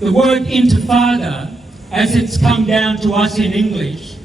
The word intifada, as it's come down to us in English,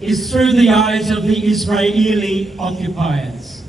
is through the eyes of the Israeli occupiers.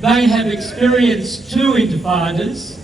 They have experienced 2 intifadas,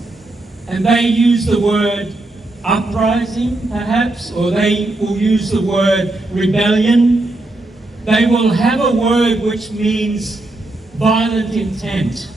and they use the word uprising, perhaps, or they will use the word rebellion. They will have a word which means violent intent.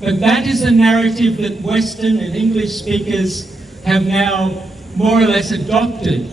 But that is a narrative that Western and English speakers have now more or less adopted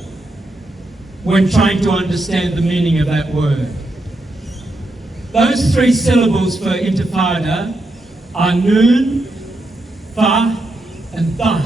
when trying to understand the meaning of that word. Those 3 syllables for intifada are noon, fa, and dah.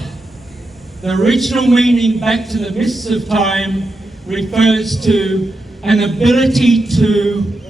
The original meaning back to the mists of time refers to an ability to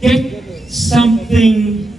get something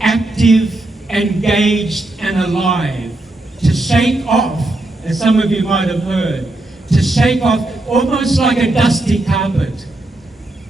active, engaged, and alive, to shake off, as some of you might have heard, to shake off almost like a dusty carpet.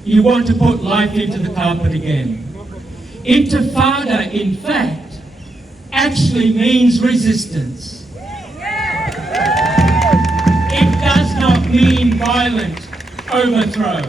You want to put life into the carpet again. Intifada, in fact, actually means resistance. It does not mean violent overthrow.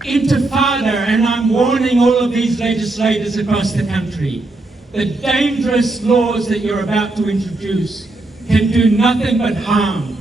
Intifada, and I'm warning all of these legislators across the country, the dangerous laws that you're about to introduce can do nothing but harm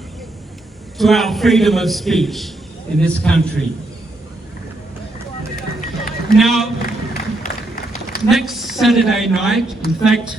to our freedom of speech in this country. Now, next Saturday night, in fact,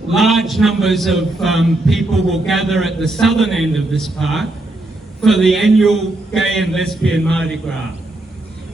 large numbers of people will gather at the southern end of this park for the annual Gay and Lesbian Mardi Gras.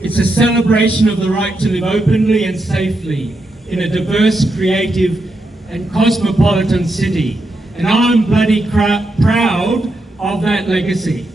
It's a celebration of the right to live openly and safely in a diverse, creative and cosmopolitan city. And I'm bloody proud of that legacy.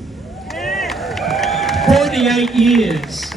48 years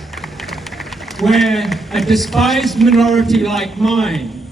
where a despised minority like mine,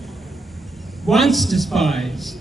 once despised,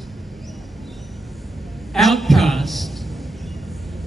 outcast,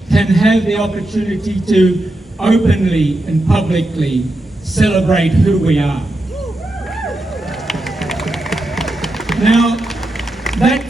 can have the opportunity to openly and publicly celebrate who we are. Now, that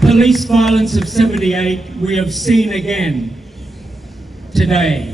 police violence of 78 we have seen again today.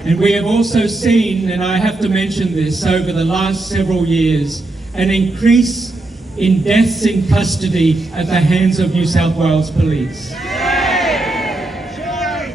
And we have also seen, and I have to mention this, over the last several years, an increase in deaths in custody at the hands of New South Wales Police.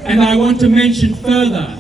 And I want to mention further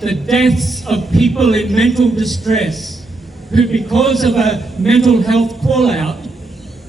the deaths of people in mental distress who, because of a mental health call-out,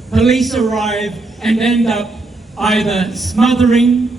police arrive and end up either smothering,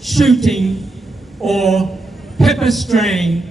shooting, or pepper spraying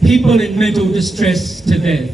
people in mental distress to death.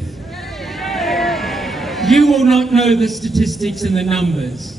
You will not know the statistics and the numbers,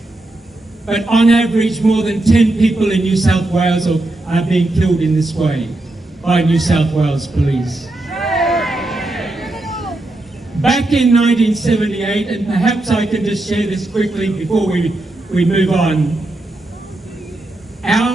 but on average more than 10 people in New South Wales are being killed in this way by New South Wales Police. Back in 1978, and perhaps I can just share this quickly before we move on,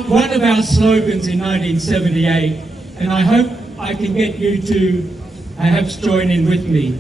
one of our slogans in 1978, and I hope I can get you to perhaps join in with me.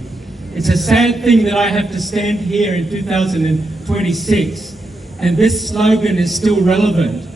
It's a sad thing that I have to stand here in 2026 and this slogan is still relevant.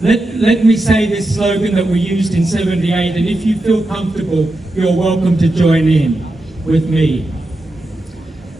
Let me say this slogan that we used in 78, and if you feel comfortable, you're welcome to join in with me.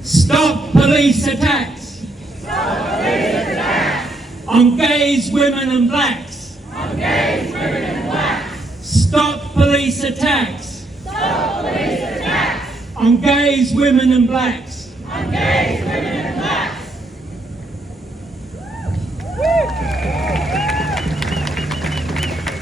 Stop police attacks! Stop police attacks! On gays, women and blacks! On gays, women and blacks! Stop police attacks! Stop police attacks! On gays, women and blacks! On gays, women and blacks!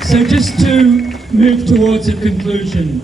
So just to move towards a conclusion,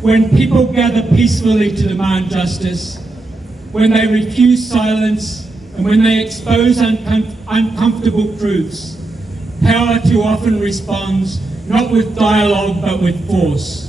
when people gather peacefully to demand justice, when they refuse silence, and when they expose uncomfortable truths, power too often responds not with dialogue but with force.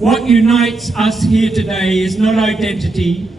What unites us here today is not identity,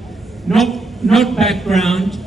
not background,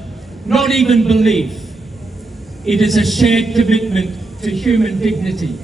not even belief. It is a shared commitment to human dignity.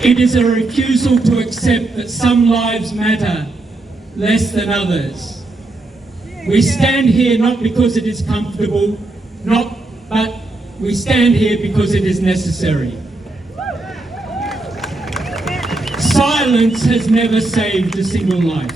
It is a refusal to accept that some lives matter less than others. We stand here not because it is comfortable, but we stand here because it is necessary. Silence has never saved a single life.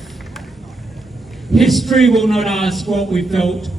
History will not ask what we felt,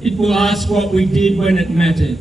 it will ask what we did when it mattered.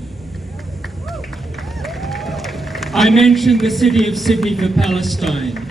I mentioned the City of Sydney for Palestine.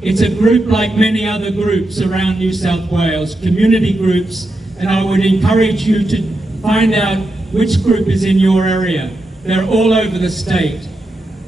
It's a group like many other groups around New South Wales, community groups, and I would encourage you to find out which group is in your area. They're all over the state.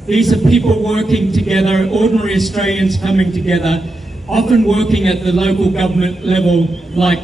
These are people working together, ordinary Australians coming together, often working at the local government level like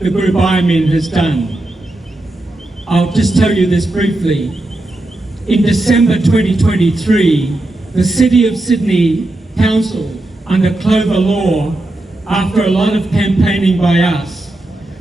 the group I'm in has done. I'll just tell you this briefly. In December 2023, the City of Sydney Council, under Clover Law, after a lot of campaigning by us,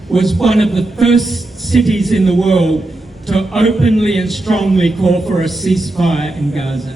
was one of the first cities in the world to openly and strongly call for a ceasefire in Gaza.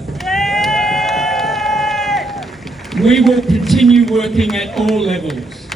We will continue working at all levels,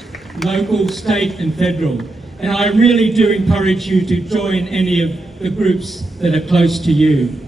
local, state and federal, and I really do encourage you to join any of the groups that are close to you.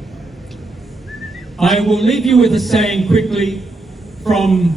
I will leave you with a saying quickly from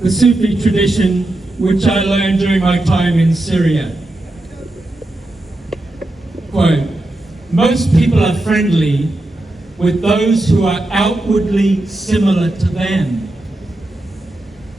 the Sufi tradition, which I learned during my time in Syria. Quote, most people are friendly with those who are outwardly similar to them.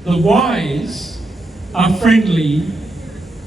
The wise are friendly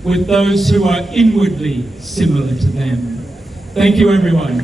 with those who are inwardly similar to them. Thank you, everyone.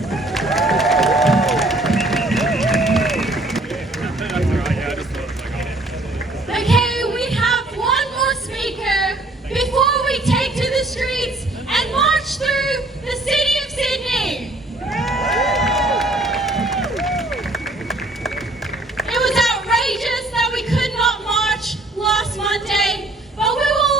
Okay, we have one more speaker.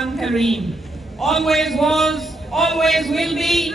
Ramadan Kareem. Always was, always will be.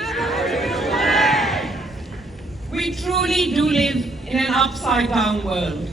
We truly do live in an upside down world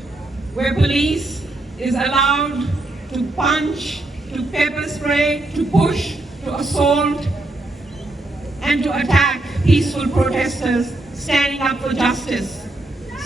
where police is allowed to punch, to pepper spray, to push, to assault, and to attack peaceful protesters standing up for justice,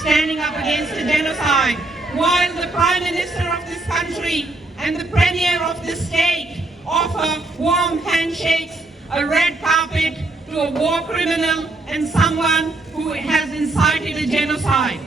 standing up against the genocide, while the Prime Minister of this country and the Premier of this state offer warm handshakes, a red carpet to a war criminal and someone who has incited a genocide.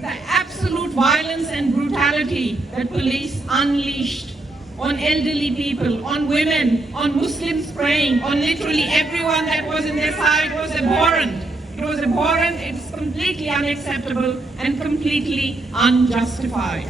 The absolute violence and brutality that police unleashed on elderly people, on women, on Muslims praying, on literally everyone that was in their side was abhorrent. It was abhorrent, it's completely unacceptable and completely unjustified.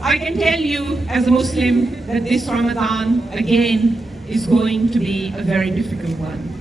I can tell you as a Muslim that this Ramadan, again, is going to be a very difficult one.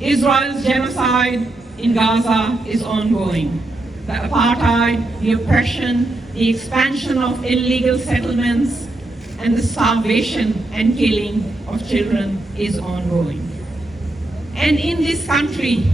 Israel's genocide in Gaza is ongoing. The apartheid, the oppression, the expansion of illegal settlements, and the starvation and killing of children is ongoing. And in this country,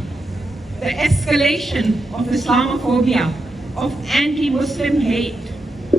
the escalation of Islamophobia, of anti-Muslim hate,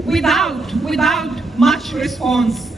without much response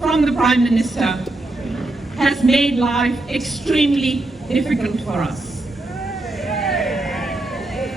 from the Prime Minister, has made life extremely difficult for us.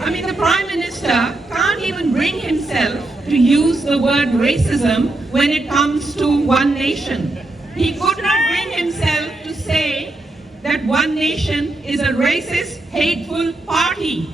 I mean, the Prime Minister can't even bring himself to use the word racism when it comes to One Nation. He could not bring himself to say that One Nation is a racist, hateful party.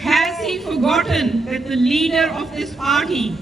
Has he forgotten that the leader of this party,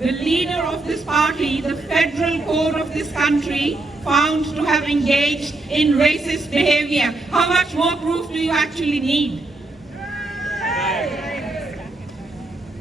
the federal court of this country, found to have engaged in racist behavior? How much more proof do you actually need?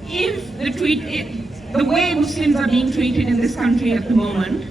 If the way Muslims are being treated in this country at the moment,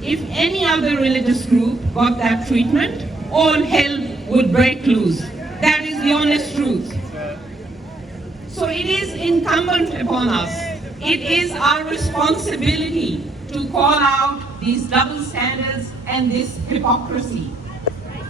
if any other religious group got that treatment, all hell would break loose. That is the honest truth. So it is incumbent upon us, it is our responsibility to call out these double standards and this hypocrisy.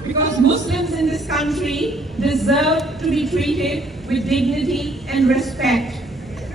Because Muslims in this country deserve to be treated with dignity and respect.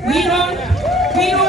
We don't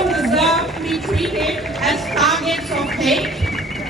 deserve to be treated as targets of hate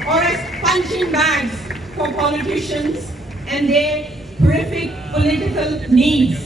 or as punching bags for politicians and their horrific political needs.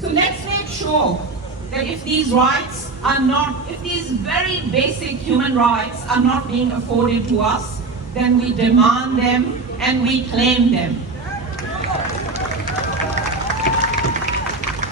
So let's make sure that if these rights are not, if these very basic human rights are not being afforded to us, then we demand them and we claim them.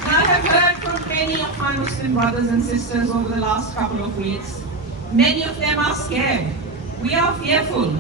I have heard from many of my Muslim brothers and sisters over the last couple of weeks. Many of them are scared. We are fearful,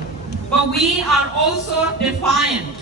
but we are also defiant.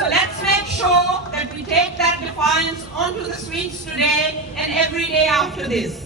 So let's make sure that we take that defiance onto the streets today and every day after this.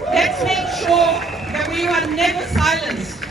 Let's make sure that we are never silenced.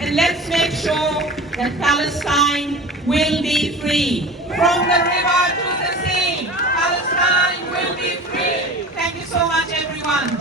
And let's make sure that Palestine will be free. From the river to the sea, Palestine will be free. Thank you so much, everyone.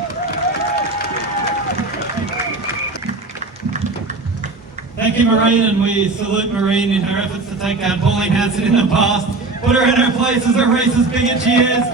Thank you, Mehreen, and we salute Mehreen in her efforts to take down Pauline Hanson in the past, put her in her place as a racist bigot she is.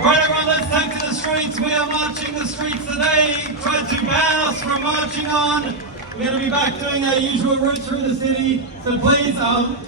Right, everyone, let's take to the streets. We are marching the streets today. Try to ban us from marching on. We're going to be back doing our usual route through the city. So please,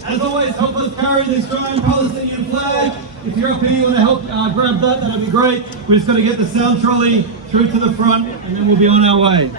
as always, help us carry this giant Palestinian flag. If you're up here, you want to help grab that, that'll be great. We're just going to get the sound trolley through to the front, and then we'll be on our way.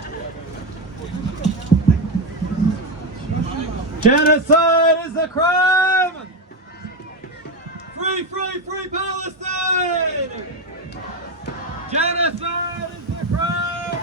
Genocide is a crime! Free, free, free Palestine! Genocide is a crime!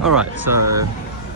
All right, so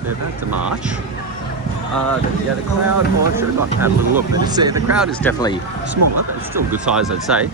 they're about to march. The crowd, I should have gone and had a little look, but you see, the crowd is definitely smaller, but it's still a good size, I'd say.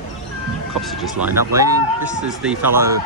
Cops are just lined up waiting. This is the fellow,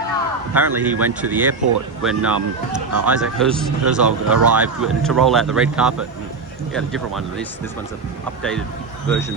apparently he went to the airport when Isaac Herzog arrived to roll out the red carpet. He had a different one than this. This one's an updated version.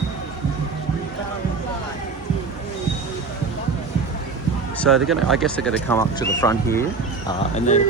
So they're gonna, I guess they're gonna come up to the front here, and their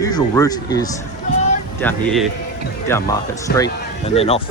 usual route is down here, down Market Street, and then off,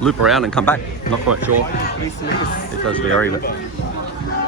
loop around and come back. Not quite sure. It does vary, but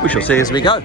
we shall see as we go.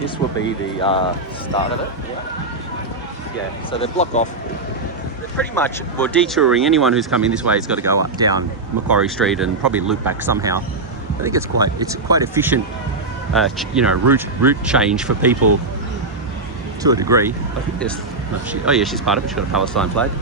This will be the start of it. Yeah, so they block off. They're pretty much, well, detouring. Anyone who's coming this way has got to go up, down Macquarie Street and probably loop back somehow. I think it's quite efficient, you know, route change for people to a degree. I think there's, no, oh yeah, she's part of it. She's got a Palestine flag.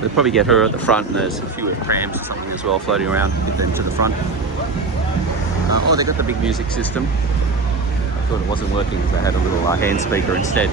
They'll probably get her at the front, and there's a few trams or something as well floating around. Get them to the front. Oh, they got the big music system. I thought it wasn't working because they had a little hand speaker instead.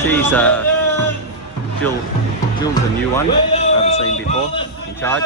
She's Jill's a new one. I haven't seen before. In charge.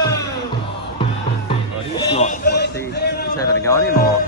Oh, he's not. What's he? He's having a go at him, or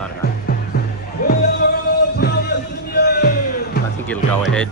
I don't know. I think it'll go ahead.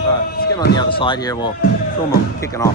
Alright, let's get on the other side here. We'll film them kicking off.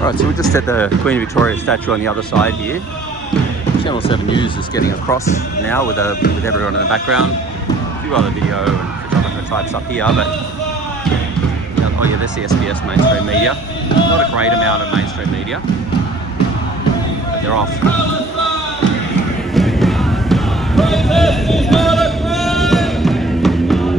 Alright, so we're just at the Queen Victoria statue on the other side here. Channel 7 News is getting across now with everyone in the background. A few other video and photographer types up here, but oh yeah, there's the SBS mainstream media. Not a great amount of mainstream media, but they're off.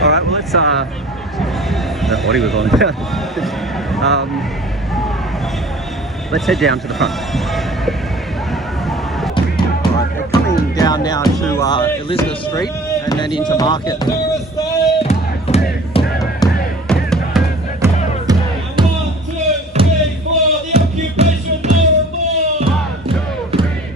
Alright, well let's that's what he was on about. Let's head down to the front. Alright, they're coming down now to Elizabeth Street and then into Market.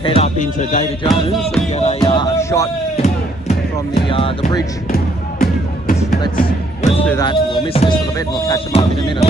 Head up into David Jones and get a shot from the bridge. Let's do that. We'll miss this little bit and we'll catch them up in a minute.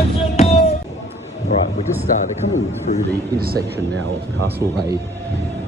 Right, we're just they're coming through the intersection now of Castle-Hay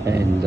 and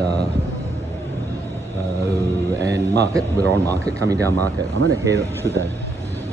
Market. We're on Market, coming down Market. I'm going to head up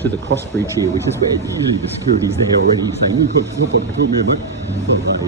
to the cross bridge here, which is where usually the security's there already saying, "What's up between me, mate?"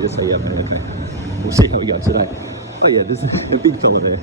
Just say, "Yeah, okay." We'll see how we go today. Oh yeah, there's a big fella there.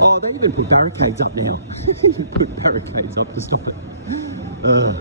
Oh, they even put barricades up now. They even put barricades up to stop it. And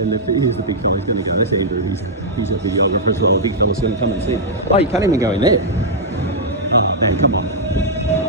here's the big fella. He's going to go. That's Andrew. He's a videographer as well. A big fella's going to come and see him. Oh, you can't even go in there. Oh, man, come on.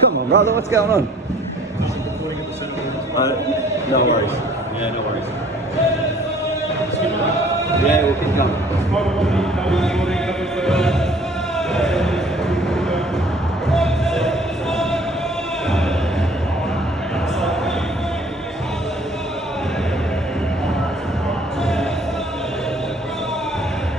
Come on, brother. What's going on? No worries. Yeah, no worries. Yeah, we'll keep going.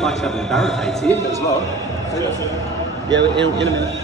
much having barricades here as well. Yeah, in a minute.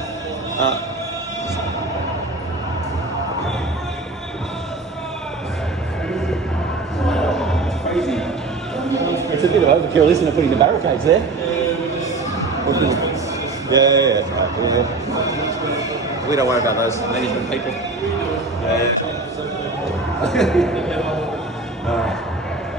Crazy. It's a bit of overkill, isn't it, putting the barricades there? Yeah, that's right. We don't worry about those management people. Yeah.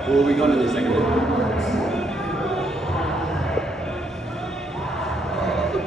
Well, we'll be gone in a second.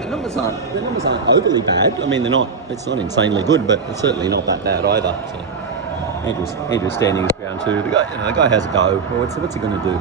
The numbers aren't overly bad. I mean, it's not insanely good, but it's certainly not that bad either. So Andrew's standing his ground too. The guy has a go. Well, what's he going to do?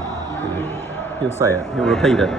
He'll say it. He'll repeat it.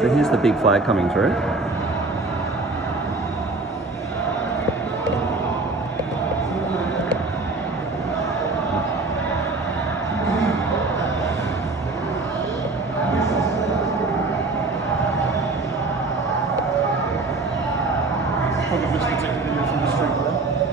So here's the big flag coming through.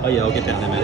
Oh yeah, I'll get down there, man.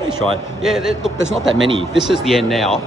Let's try. Yeah, look, there's not that many. This is the end now.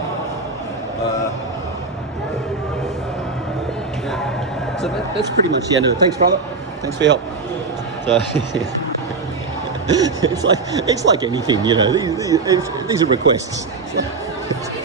Yeah. So that's pretty much the end of it. Thanks, brother. Thanks for your help. So it's like anything, you know. These are requests.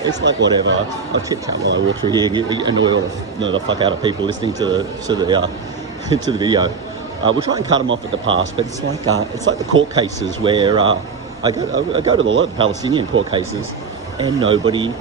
It's like whatever. I'll chit-chat while I walk through here, annoy the fuck out of people listening to the video. We'll try and cut them off at the pass, but it's like the court cases where I go to a lot of the Palestinian court cases, and nobody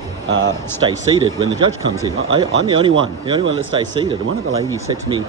stays seated when the judge comes in. I'm the only one that stays seated. And one of the ladies said to me,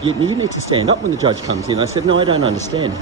"You need to stand up when the judge comes in." I said, "No, I don't understand."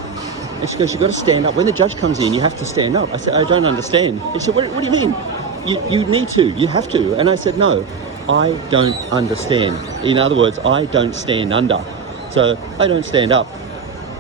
And she goes, "You've got to stand up when the judge comes in. You have to stand up." I said, "I don't understand." And she said, "What do you mean? You need to. You have to." And I said, "No, I don't understand. In other words, I don't stand under." So I don't stand up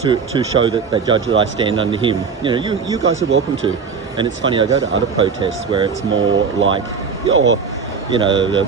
to show that judge that I stand under him. You know, you guys are welcome to. And it's funny, I go to other protests where it's more like, the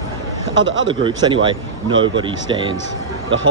other groups anyway, nobody stands.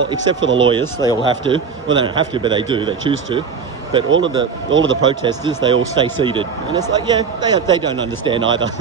Except for the lawyers, they all have to. Well, they don't have to, but they do. They choose to. But all of the protesters, they all stay seated. And it's like, yeah, they don't understand either.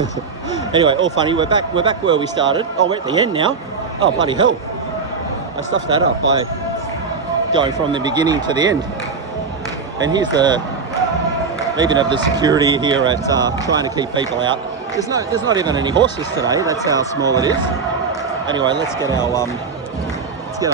Anyway, all funny. We're back where we started. Oh, we're at the end now. Oh, bloody hell! I stuffed that up by going from the beginning to the end. And here's they even have the security here at trying to keep people out. There's not even any horses today. That's how small it is. Anyway, let's get our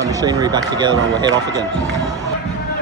machinery back together and we'll head off again.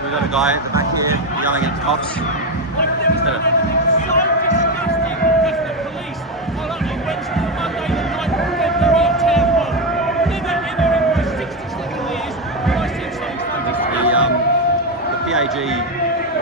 We've got a guy at the back here yelling at the cops.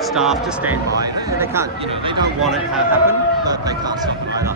Staff to stand by. They can't, they don't want it to happen, but they can't stop it either.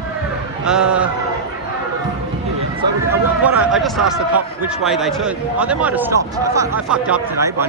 So I just asked the cop which way they turned. Oh, they might have stopped. I fucked up today by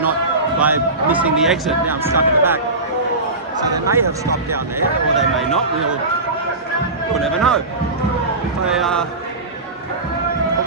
missing the exit. Now I'm stuck at the back. So they may have stopped down there, or they may not. We'll never know. I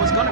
was going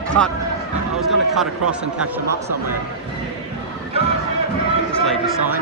to cut across and catch them up somewhere. I think this lady's sign.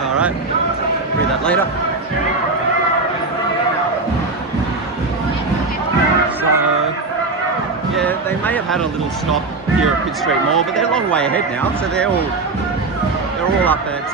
Alright, read that later. So, yeah, they may have had a little stop here at Pitt Street Mall, but they're a long way ahead now, so they're all up at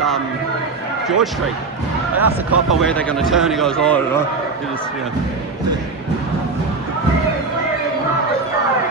George Street. I asked the copper where they're going to turn, he goes, "Oh, I don't know."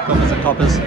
Coppers are coppers. These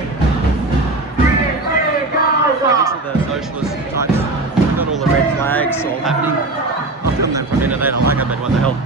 are the socialist types. They've got all the red flags all happening. I'll film them for a minute, they don't like it, but what the hell.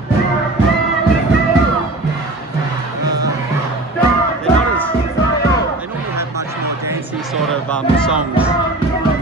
They normally have much more dancey sort of songs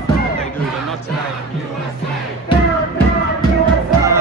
that they do, but not today.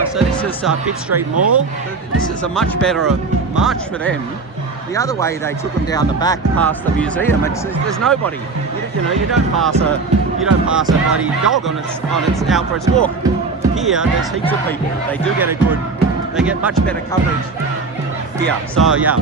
So this is Pitt Street Mall. This is a much better march for them. The other way they took them down the back past the museum. There's nobody. You don't pass a bloody dog on its out for its walk. Here there's heaps of people. They do get they get much better coverage here. So yeah,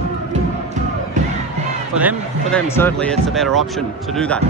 for them certainly it's a better option to do that.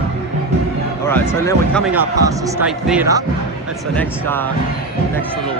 All right, so now we're coming up past the State Theatre. That's the next little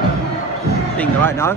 thing that I know,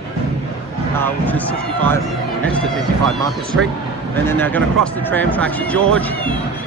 which is 55, next to 55 Market Street. And then they're going to cross the tram tracks at George,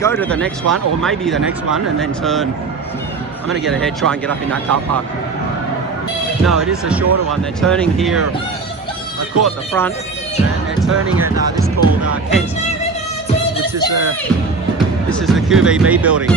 go to the next one, or maybe the next one, and then turn. I'm going to get ahead, try and get up in that car park. No, it is a shorter one. They're turning here. I caught the front, and they're turning at this called Kent, which is this is the QVB building.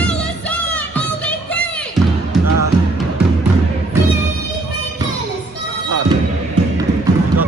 Got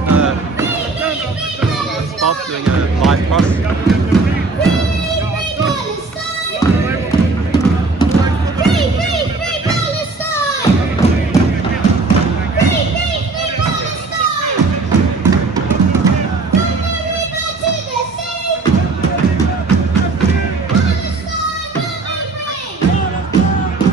Bob doing a live cross.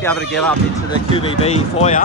Be able to get up into the QVB foyer.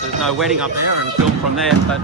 There's no wedding up there and film from there, but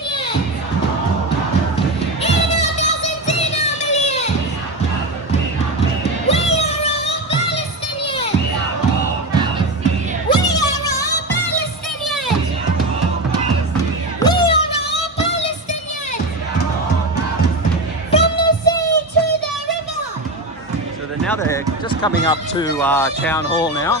now they're just coming up to Town Hall now.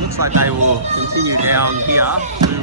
Looks like they will continue down here to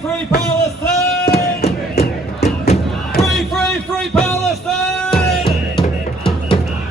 Free Palestine! Free Palestine!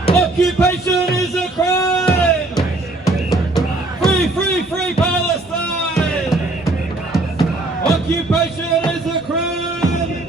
Occupation is a crime! Free Palestine! Occupation is a crime!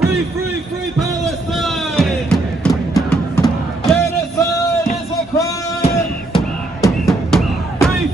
Free Palestine! Genocide is a crime!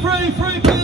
Free Palestine!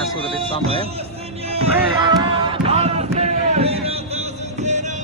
hassled a bit somewhere.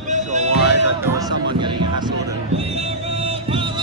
Not sure why, but there was someone getting hassled and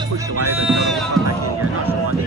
pushed away, but not sure why.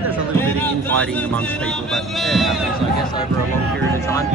fighting amongst people, but yeah, it happens, I guess, over a long period of time.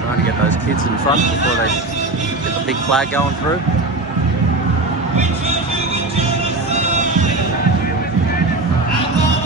Trying to get those kids in front before they get the big flag going through.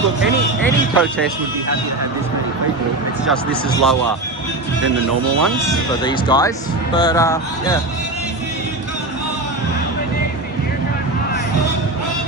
Look, any protest would be happy to have this many people. It's just this is lower than the normal ones for these guys. But yeah,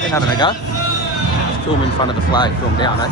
they're having a go. Just film in front of the flag, film down, eh?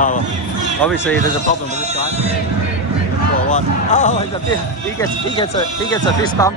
Oh, obviously there's a problem with this guy. Or what? Oh, he gets a fist bump.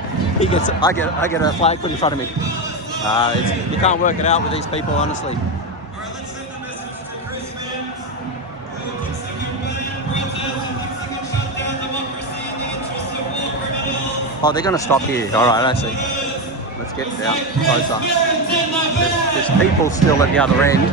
I get a flag put in front of me. You can't work it out with these people, honestly. Oh, they're going to stop here. All right, I see. Let's get down closer. There's people still at the other end.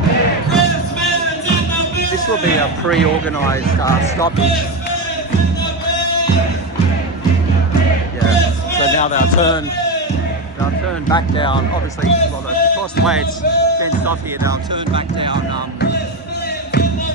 This will be a pre-organised stoppage. Yeah. So now they'll turn back down. Obviously, well, because the way it's fenced off here, they'll turn back down.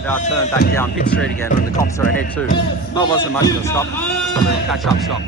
They'll turn back down Pitt Street again, and the cops are ahead too. That wasn't much of a stop. Just a little catch-up stop.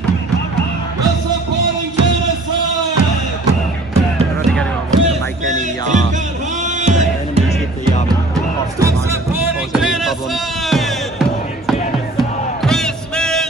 Make any enemies hit the cops at the moment, cause any problems.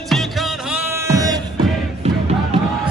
You can't hide.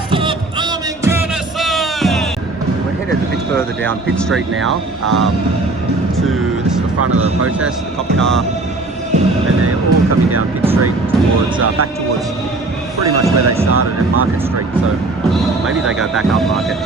Stop arming genocide. We're headed a bit further down Pitt Street now. This is the front of the protest, the cop car, and they're all coming down Pitt Street towards back towards pretty much where they started at Market Street. So maybe they go back up Market.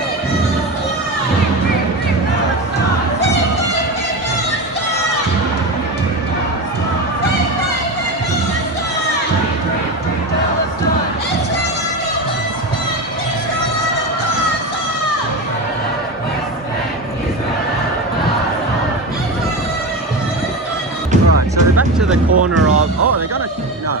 To the corner of, oh, they're gonna, no.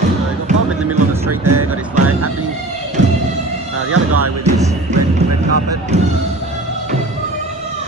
So they've got Bob in the middle of the street there, got his flag happening. The other guy with his carpet.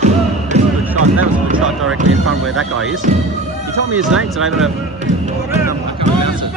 That's a good shot. That was a good shot directly in front of where that guy is. He told me his name today, but I can't pronounce it.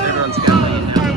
Everyone's gathering in now.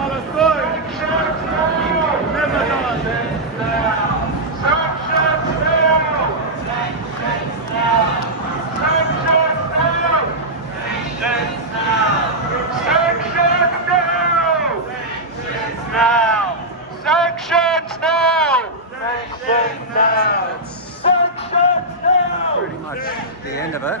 Pretty much the end of it.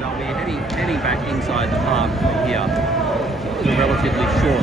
They'll be heading back inside the park from here. It was a relatively short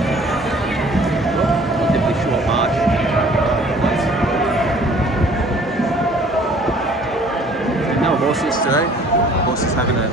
march. No horses today. Horses having a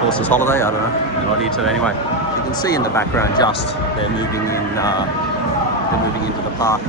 horses holiday. I don't know. No idea today. Anyway, you can see in the background just they're moving in. They're moving into the park.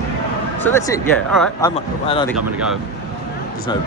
So that's it. Yeah. All right. I don't think I'm going to go. There's no.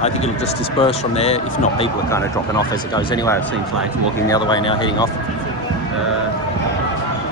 I think it'll just disperse from there. If not, people are kind of dropping off as it goes. Anyway, I've seen flags walking the other way now, heading off.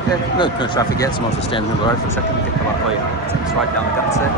Yeah, no traffic yet. Someone's just standing in the road for a second. Get them up for you. It's right down the guts there.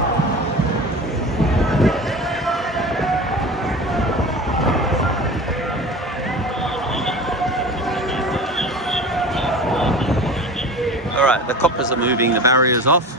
Alright, the coppers are moving the barriers off.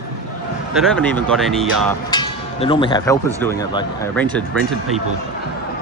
They haven't even got any, they normally have helpers doing it, like rented people,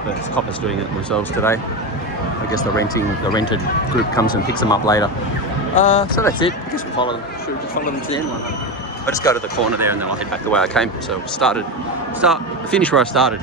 but it's coppers doing it themselves today. I guess the rented group comes and picks them up later. So that's it. I guess we'll follow them. Should we just follow them to the end? I'll just go to the corner there and then I'll head back the way I came. So finish where I started.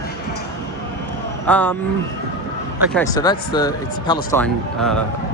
Okay, so it's the Palestine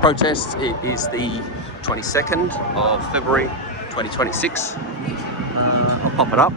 protest. It is the 22nd of February 2026. I'll pop it up.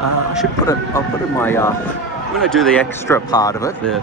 I'll put in my, I'm going to do the extra part of it, the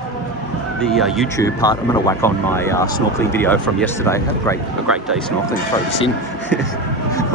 YouTube part. I'm going to whack on my snorkeling video from yesterday. Had a great day snorkeling. Throw this in.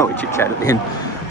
We chit chat at the end.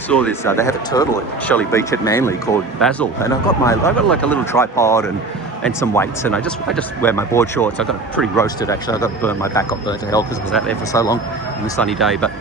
Saw this. They have a turtle at Shelly Beach at Manly called Basil, and I've got like a little tripod and some weights, and I just wear my board shorts. I got pretty roasted actually. My back got burnt to hell because I was out there for so long on a sunny day. But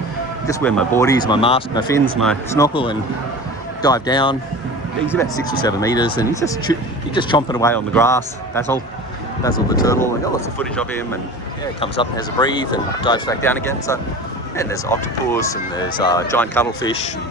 just wear my boardies, my mask, my fins, my snorkel, and dive down. He's about 6 or 7 meters, and he's just chomping away on the grass. Basil the turtle. I got lots of footage of him, and yeah, comes up and has a breathe and dives back down again. So, and there's octopus and there's giant cuttlefish, and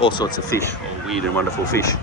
all sorts of fish, all weird and wonderful fish.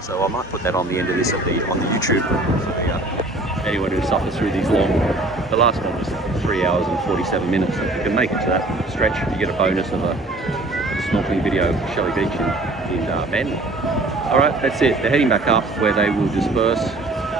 So I might put that on the end of this on the YouTube for anyone who suffers through these long. The last one was 3 hours and 47 minutes. So if you can make it to that stretch, you get a bonus of a snorkeling video at Shelly Beach in Manly. All right, that's it. They're heading back up where they will disperse.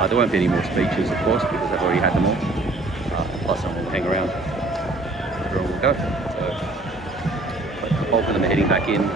There won't be any more speeches, of course, because they've already had them all. Plus, someone will hang around. Everyone will go. So, the bulk of them are heading back in.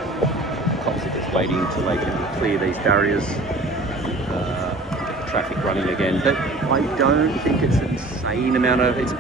Cops are just waiting till they can clear these barriers, get the traffic running again. But I don't think it's an insane amount of. It's a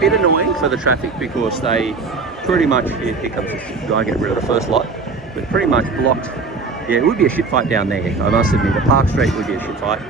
bit annoying for the traffic because they pretty much. Here comes this guy getting rid of the first lot, but pretty much blocked. Yeah, it would be a shit fight down there. I must admit, the Park Street would be a shit fight.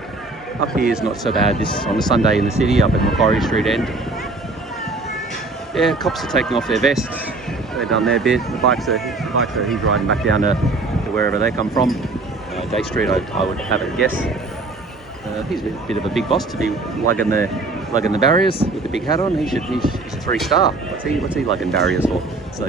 Up here is not so bad. This on a Sunday in the city, up at Macquarie Street end. Yeah, cops are taking off their vests. They've done their bit. The bikes are he's riding back down to wherever they come from. Day Street, I would have a guess. He's a bit of a big boss to be lugging the barriers with the big hat on. He's a 3-star. What's he lugging barriers for? So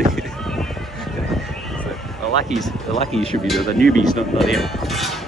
the lackeys should be the newbies, not him.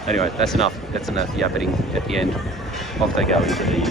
Anyway, that's enough yapping at the end. Off they go into the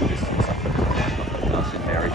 stuff in marriage.